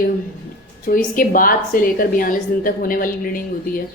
24 के बाद से लेकर 42 दिन तक होने वाली ब्लीडिंग होती है।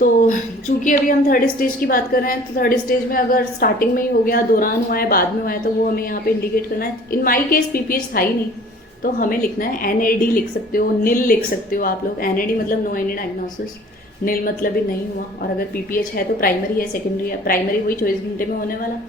तो चूंकि अभी हम थर्ड स्टेज की बात कर रहे हैं, तो थर्ड स्टेज में अगर स्टार्टिंग में ही हो गया, दौरान हुआ है, बाद में हुआ है, तो वो हमें यहाँ पे इंडिकेट करना है। इन माई केस पीपीएच था ही नहीं, तो हमें लिखना है एनएडी लिख सकते हो, नील लिख सकते हो आप लोग। एनएडी मतलब नो एनी डायग्नोसिस, नील मतलब ही नहीं हुआ। और अगर पीपीएच है तो प्राइमरी है, सेकेंडरी है। प्राइमरी वही 24 घंटे में होने वाला,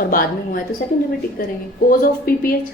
और बाद में हुआ है तो सेकेंडरी में टिक करेंगे। कोज ऑफ पीपीएच,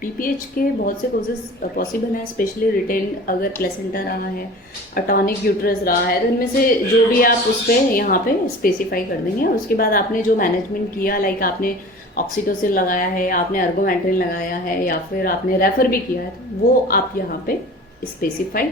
पीपीएच के बहुत से कोजेस पॉसिबल हैं, स्पेशली रिटेन अगर प्लेसेंटा रहा है, अटॉनिक यूट्रस रहा है, तो इनमें से जो भी आप उस पर यहाँ पे स्पेसिफाई कर देंगे। और उसके बाद आपने जो मैनेजमेंट किया, लाइक आपने ऑक्सीटोसिन लगाया है, आपने अर्गोमेट्रिन लगाया है, या फिर आपने रेफर भी किया है, तो वो आप यहाँ पे स्पेसिफाई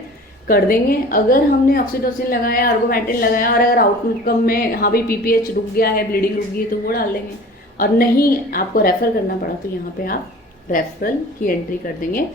कर देंगे। अगर हमने ऑक्सीटोसिन लगाया, अर्गोमेट्रिन लगाया, और अगर आउटकम में हाँ भाई पीपीएच रुक गया है, ब्लीडिंग रुक गई है, तो वो डाल देंगे। और नहीं आपको रेफर करना पड़ा तो यहाँ पे आप रेफरल की एंट्री कर देंगे।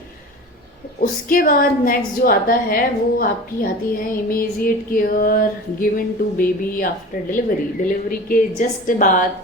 उसके बाद नेक्स्ट जो आता है वो आपकी आती है immediate care given to baby after delivery. Delivery के जस्ट बाद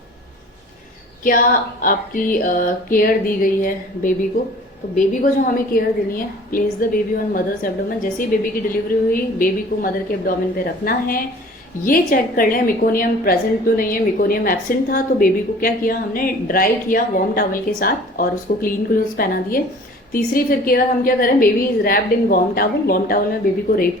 क्या आपकी केयर दी गई है बेबी को। तो बेबी को जो हमें केयर देनी है, place the baby on mother's abdomen. जैसे ही बेबी की डिलीवरी हुई, बेबी को मदर के एब्डोमेन पे रखना है। ये चेक कर लें मिकोनियम प्रेजेंट तो नहीं है। मिकोनियम एब्सेंट था तो बेबी को क्या किया हमने, ड्राई किया वार्म टॉवल के साथ और उसको क्लीन क्लोथ्स पहना दिए। तीसरी फिर केयर हम क्या करें, baby is wrapped in warm towel, warm towel में बेबी को रैप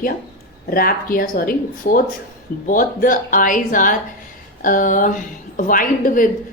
किया। Fourth, both the eyes are wiped with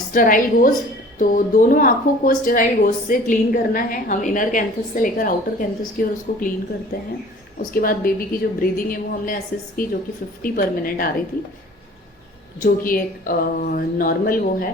sterile gauze. तो दोनों आंखों को स्टेराइल गोज से क्लीन करना है। हम इनर कैंथस से लेकर आउटर कैंथस की ओर उसको क्लीन करते हैं। उसके बाद बेबी की जो ब्रीदिंग है वो हमने असिस की, जो कि 50 पर मिनट आ रही थी, जो कि एक नॉर्मल वो है।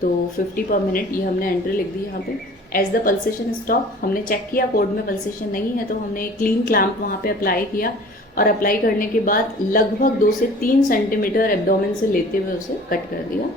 तो 50 पर मिनट ये हमने एंट्री लिख दी यहाँ पे। एज द पल्सेशन स्टॉप, हमने चेक किया कोड में पल्सेशन नहीं है, तो हमने क्लीन क्लैम्प वहाँ पे अप्लाई किया। और अप्लाई करने के बाद लगभग 2 से 3 सेंटीमीटर एब्डोमेन से लेते हुए उसे कट कर दिया।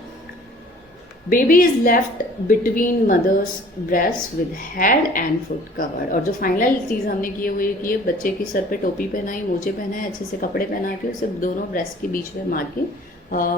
Baby is left between mother's breast with head and foot covered. और जो फाइनल चीज हमने की है वो ये की है, बच्चे के सर पे टोपी पहनाई, मोजे पहनाए, अच्छे से कपड़े पहना के उसे दोनों ब्रेस्ट के बीच में मार के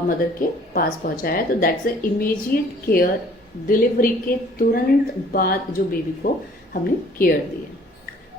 मदर के पास पहुंचाया। तो that's a immediate care. Delivery के तुरंत बाद जो बेबी को हमने केयर दी है।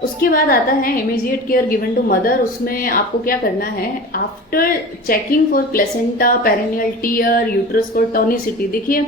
उसके बाद आता है immediate care given to mother. उसमें आपको क्या करना है, after checking for placenta, perineal tear, uterus for tonicity. देखिए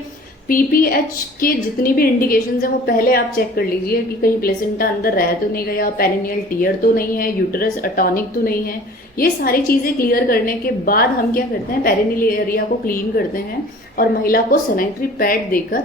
पीपीएच के जितनी भी इंडिकेशंस हैं वो पहले आप चेक कर लीजिए कि कहीं प्लेसेंटा अंदर रह तो नहीं गया, पेरिनियल टीयर तो नहीं है, यूट्रस अटॉनिक तो नहीं है। ये सारी चीजें क्लियर करने के बाद हम क्या करते हैं, पेरिनियल एरिया को क्लीन करते हैं और महिला को सैनिटरी पैड देकर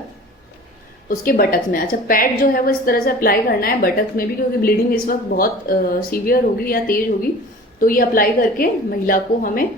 उसके बटक्स में, अच्छा पैड जो है वो इस तरह से अप्लाई करना है बटक्स में भी, क्योंकि ब्लीडिंग इस वक्त बहुत सीवियर होगी या तेज होगी। तो ये अप्लाई करके महिला को हमें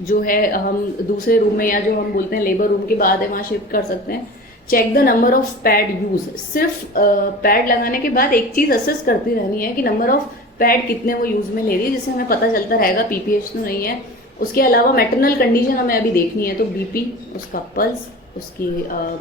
जो है हम दूसरे रूम में, या जो हम बोलते हैं लेबर रूम के बाद है, वहाँ शिफ्ट कर सकते हैं। Check the number of pad use. सिर्फ पैड लगाने के बाद एक चीज असेस करती रहनी है कि नंबर ऑफ पैड कितने वो यूज में ले रही है, जिससे हमें पता चलता रहेगा पीपीएच तो नहीं है। उसके अलावा मैटरनल कंडीशन हमें अभी देखनी है, तो बीपी, उसका पल्स, उसकी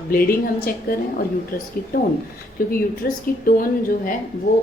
ब्लीडिंग हम चेक करें, और यूट्रस की टोन, क्योंकि यूट्रस की टोन जो है वो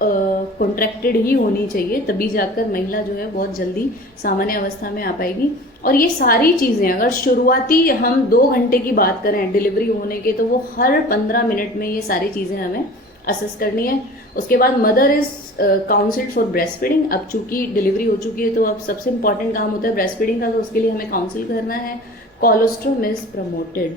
कॉन्ट्रैक्टेड ही होनी चाहिए, तभी जाकर महिला जो है बहुत जल्दी सामान्य अवस्था में आ पाएगी। और ये सारी चीज़ें अगर शुरुआती हम 2 घंटे की बात करें डिलीवरी होने के, तो वो हर 15 मिनट में ये सारी चीज़ें हमें असेस करनी है। उसके बाद mother is counselled for breastfeeding. अब चूंकि डिलीवरी हो चुकी है तो अब सबसे इंपॉर्टेंट काम होता है ब्रेस्ट फीडिंग का, तो उसके लिए हमें काउंसिल करना है। कोलोस्ट्रम इज प्रमोटेड,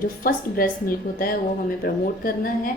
जो फर्स्ट ब्रेस्ट मिल्क होता है वो हमें प्रमोट करना है।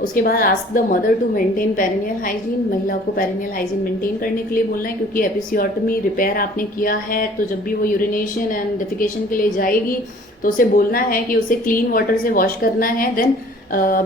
उसके बाद ask the mother to maintain perineal hygiene, महिला को पेरिनियल हाइजीन मेंटेन करने के लिए बोलना है, क्योंकि एपिसियोटमी रिपेयर आपने किया है तो जब भी वो यूरिनेशन एंड डिफिकेशन के लिए जाएगी तो उसे बोलना है कि उसे क्लीन वाटर से वॉश करना है। देन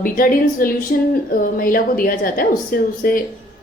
बीटाडीन सोल्यूशन महिला को दिया जाता है, उससे उसे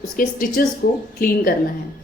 उसके स्टिचेस को क्लीन करना है।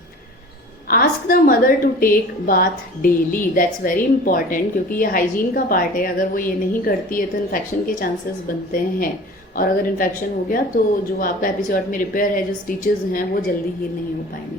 Ask the mother to take bath daily, that's very important, क्योंकि ये हाइजीन का पार्ट है। अगर वो ये नहीं करती है तो इन्फेक्शन के चांसेस बनते हैं, और अगर इन्फेक्शन हो गया तो जो आपका एपिसोड में रिपेयर है, जो स्टिचेस हैं वो जल्दी हील नहीं हो पाएंगे।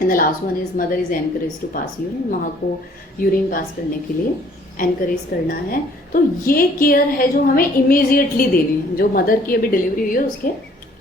And the last one is mother is encourage to pass urine, माँ को यूरिन पास करने के लिए एनकरेज करना है। तो ये केयर है जो हमें इमीडिएटली देनी है, जो मदर की अभी डिलीवरी हुई है उसके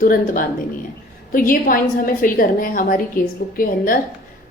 तुरंत बांध देनी है। तो ये पॉइंट्स हमें फिल करने हैं हमारी केस बुक के अंदर।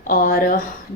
और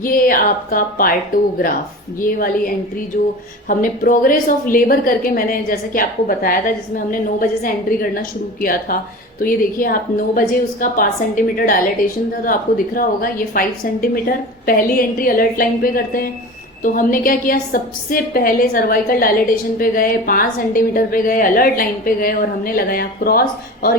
ये आपका पार्टोग्राफ, ये वाली एंट्री जो हमने प्रोग्रेस ऑफ लेबर करके मैंने जैसे कि आपको बताया था, जिसमें हमने 9 बजे से एंट्री करना शुरू किया था। तो ये देखिए आप 9 बजे उसका 5 सेंटीमीटर डायलेटेशन था, तो आपको दिख रहा होगा ये 5 सेंटीमीटर पहली एंट्री अलर्ट लाइन पे करते हैं। तो हमने क्या किया, सबसे पहले सर्वाइकल डायलेटेशन पे गए, 5 सेंटीमीटर पे गए, अलर्ट लाइन पे गए और हमने लगाया क्रॉस और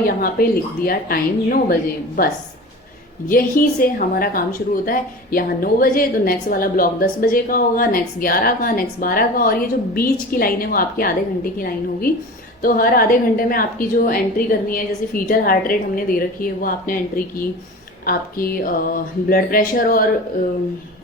यहाँ पे लिख दिया टाइम 9 बजे। बस यहीं से हमारा काम शुरू होता है। यहाँ 9 बजे तो नेक्स्ट वाला ब्लॉक 10 बजे का होगा, नेक्स्ट 11 का, नेक्स्ट 12 का, और ये जो बीच की लाइन है वो आपकी आधे घंटे की लाइन होगी। तो हर आधे घंटे में आपकी जो एंट्री करनी है, जैसे फीटल हार्ट रेट हमने दे रखी है वो आपने एंट्री की, आपकी ब्लड प्रेशर और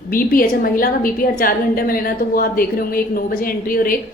बीपी, अच्छा महिला का बीपी हर 4 घंटे में लेना, तो वो आप देख रहे होंगे, एक 9 बजे एंट्री और एक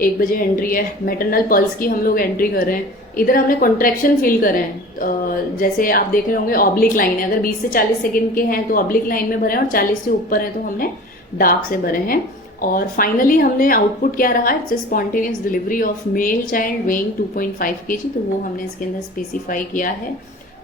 1 बजे एंट्री है। मैटरनल पल्स की हम लोग एंट्री कर रहे हैं। इधर हमने कॉन्ट्रैक्शन फील कर रहे हैं, जैसे आप देख रहे होंगे ऑब्लिक लाइन है, अगर 20 से 40 सेकंड के हैं तो ऑब्लिक लाइन में भरे हैं और 40 से ऊपर है तो हमने डार्क से भरे हैं। और फाइनली हमने आउटपुट क्या रहा है, it's spontaneous delivery of male child weighing 2.5 kg, तो वो हमने इसके अंदर स्पेसिफाई किया है।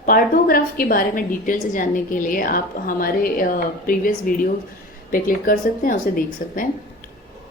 पार्टोग्राफ के बारे में डिटेल से जानने के लिए आप हमारे प्रीवियस वीडियो पे क्लिक कर सकते हैं, उसे देख सकते हैं।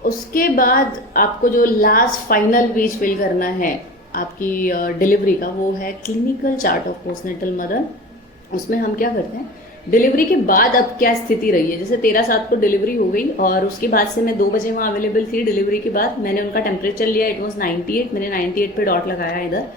उसके बाद आपको जो लास्ट फाइनल पेज फिल करना है आपकी डिलीवरी का, वो है clinical chart of postnatal mother. उसमें हम क्या करते हैं, डिलीवरी के बाद अब क्या स्थिति रही है। जैसे 13/7 को डिलीवरी हो गई और उसके बाद से मैं 2 बजे वहाँ अवेलेबल थी। डिलीवरी के बाद मैंने उनका टेम्परेचर लिया, इट वॉज 98, मैंने 98 पे डॉट लगाया इधर।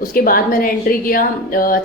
उसके बाद मैंने एंट्री किया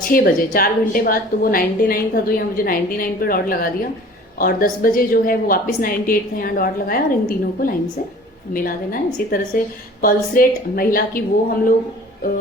6 बजे, 4 घंटे बाद, तो वो 99 था, तो यहाँ मुझे 99 पे डॉट लगा दिया। और 10 बजे जो है वो वापस 98 था, यहाँ डॉट लगाया और इन तीनों को लाइन से मिला देना है। इसी तरह से पल्स रेट महिला की वो हम लोग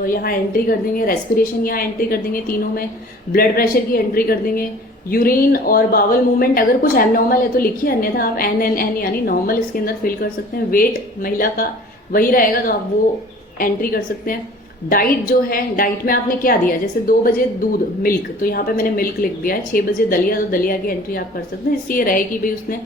यहाँ एंट्री कर देंगे, रेस्पिरेशन यहाँ एंट्री कर देंगे तीनों में, ब्लड प्रेशर की एंट्री कर देंगे, यूरिन और बावल मूवमेंट अगर कुछ एबनॉर्मल है तो लिखिए, अन्यथा आप एन यानी नॉर्मल इसके अंदर फिल कर सकते हैं। वेट महिला का वही रहेगा तो आप वो एंट्री कर सकते हैं। डाइट जो है, डाइट में आपने क्या दिया, जैसे 2 बजे दूध मिल्क, तो यहाँ पे मैंने मिल्क लिख दिया है। 6 बजे दलिया, तो दलिया की एंट्री आप कर सकते हैं, इससे ये रहे कि भाई उसने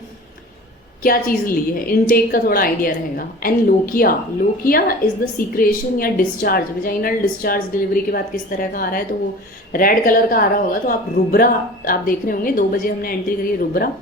क्या चीज़ ली है, इनटेक का थोड़ा आइडिया रहेगा। And lochia is the secretion या डिस्चार्ज, वेजाइनल डिस्चार्ज डिलीवरी के बाद किस तरह का आ रहा है, तो वो रेड कलर का आ रहा होगा। तो आप रुब्रा आप देख रहे होंगे, 2 बजे हमने एंट्री करी रुब्रा,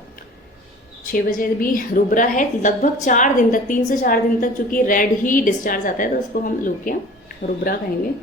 6 बजे भी रुब्रा है। लगभग 4 दिन तक, 3 से 4 दिन तक चूंकि रेड ही डिस्चार्ज आता है तो उसको हम लोकिया रुब्रा कहेंगे।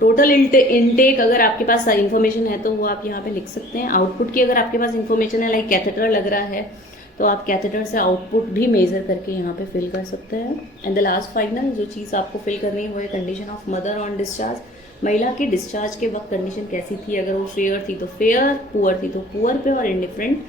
टोटल इनटेक अगर आपके पास इन्फॉर्मेशन है तो वो आप यहाँ पे लिख सकते हैं। आउटपुट की अगर आपके पास इन्फॉर्मेशन है, लाइक कैथेटर लग रहा है, तो आप कैथेटर से आउटपुट भी मेजर करके यहाँ पे फिल कर सकते हैं। एंड द लास्ट फाइनल जो चीज़ आपको फिल करनी है वो है condition of mother on discharge. महिला की डिस्चार्ज के वक्त कंडीशन कैसी थी, अगर वो फेयर थी तो फेयर, पुअर थी तो पुअर पे, और इंडिफरेंट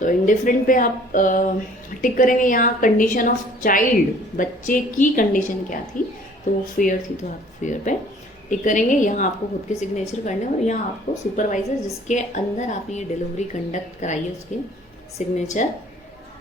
तो इंडिफरेंट पे आप टिक करेंगे। यहाँ कंडीशन ऑफ चाइल्ड, बच्चे की कंडीशन क्या थी, तो वो फेयर थी तो आप फेयर पे टिक करेंगे। यहाँ आपको खुद के सिग्नेचर करने और यहाँ आपको सुपरवाइजर जिसके अंदर आपने ये डिलीवरी कंडक्ट कराई है उसके सिग्नेचर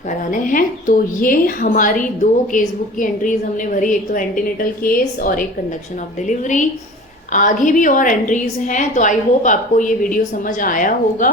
कराने हैं। तो ये हमारी 2 केस बुक की एंट्रीज हमने भरी, एक तो एंटीनेटल केस और एक कंडक्शन ऑफ डिलीवरी। आगे भी और एंट्रीज हैं, तो आई होप आपको ये वीडियो समझ आया होगा।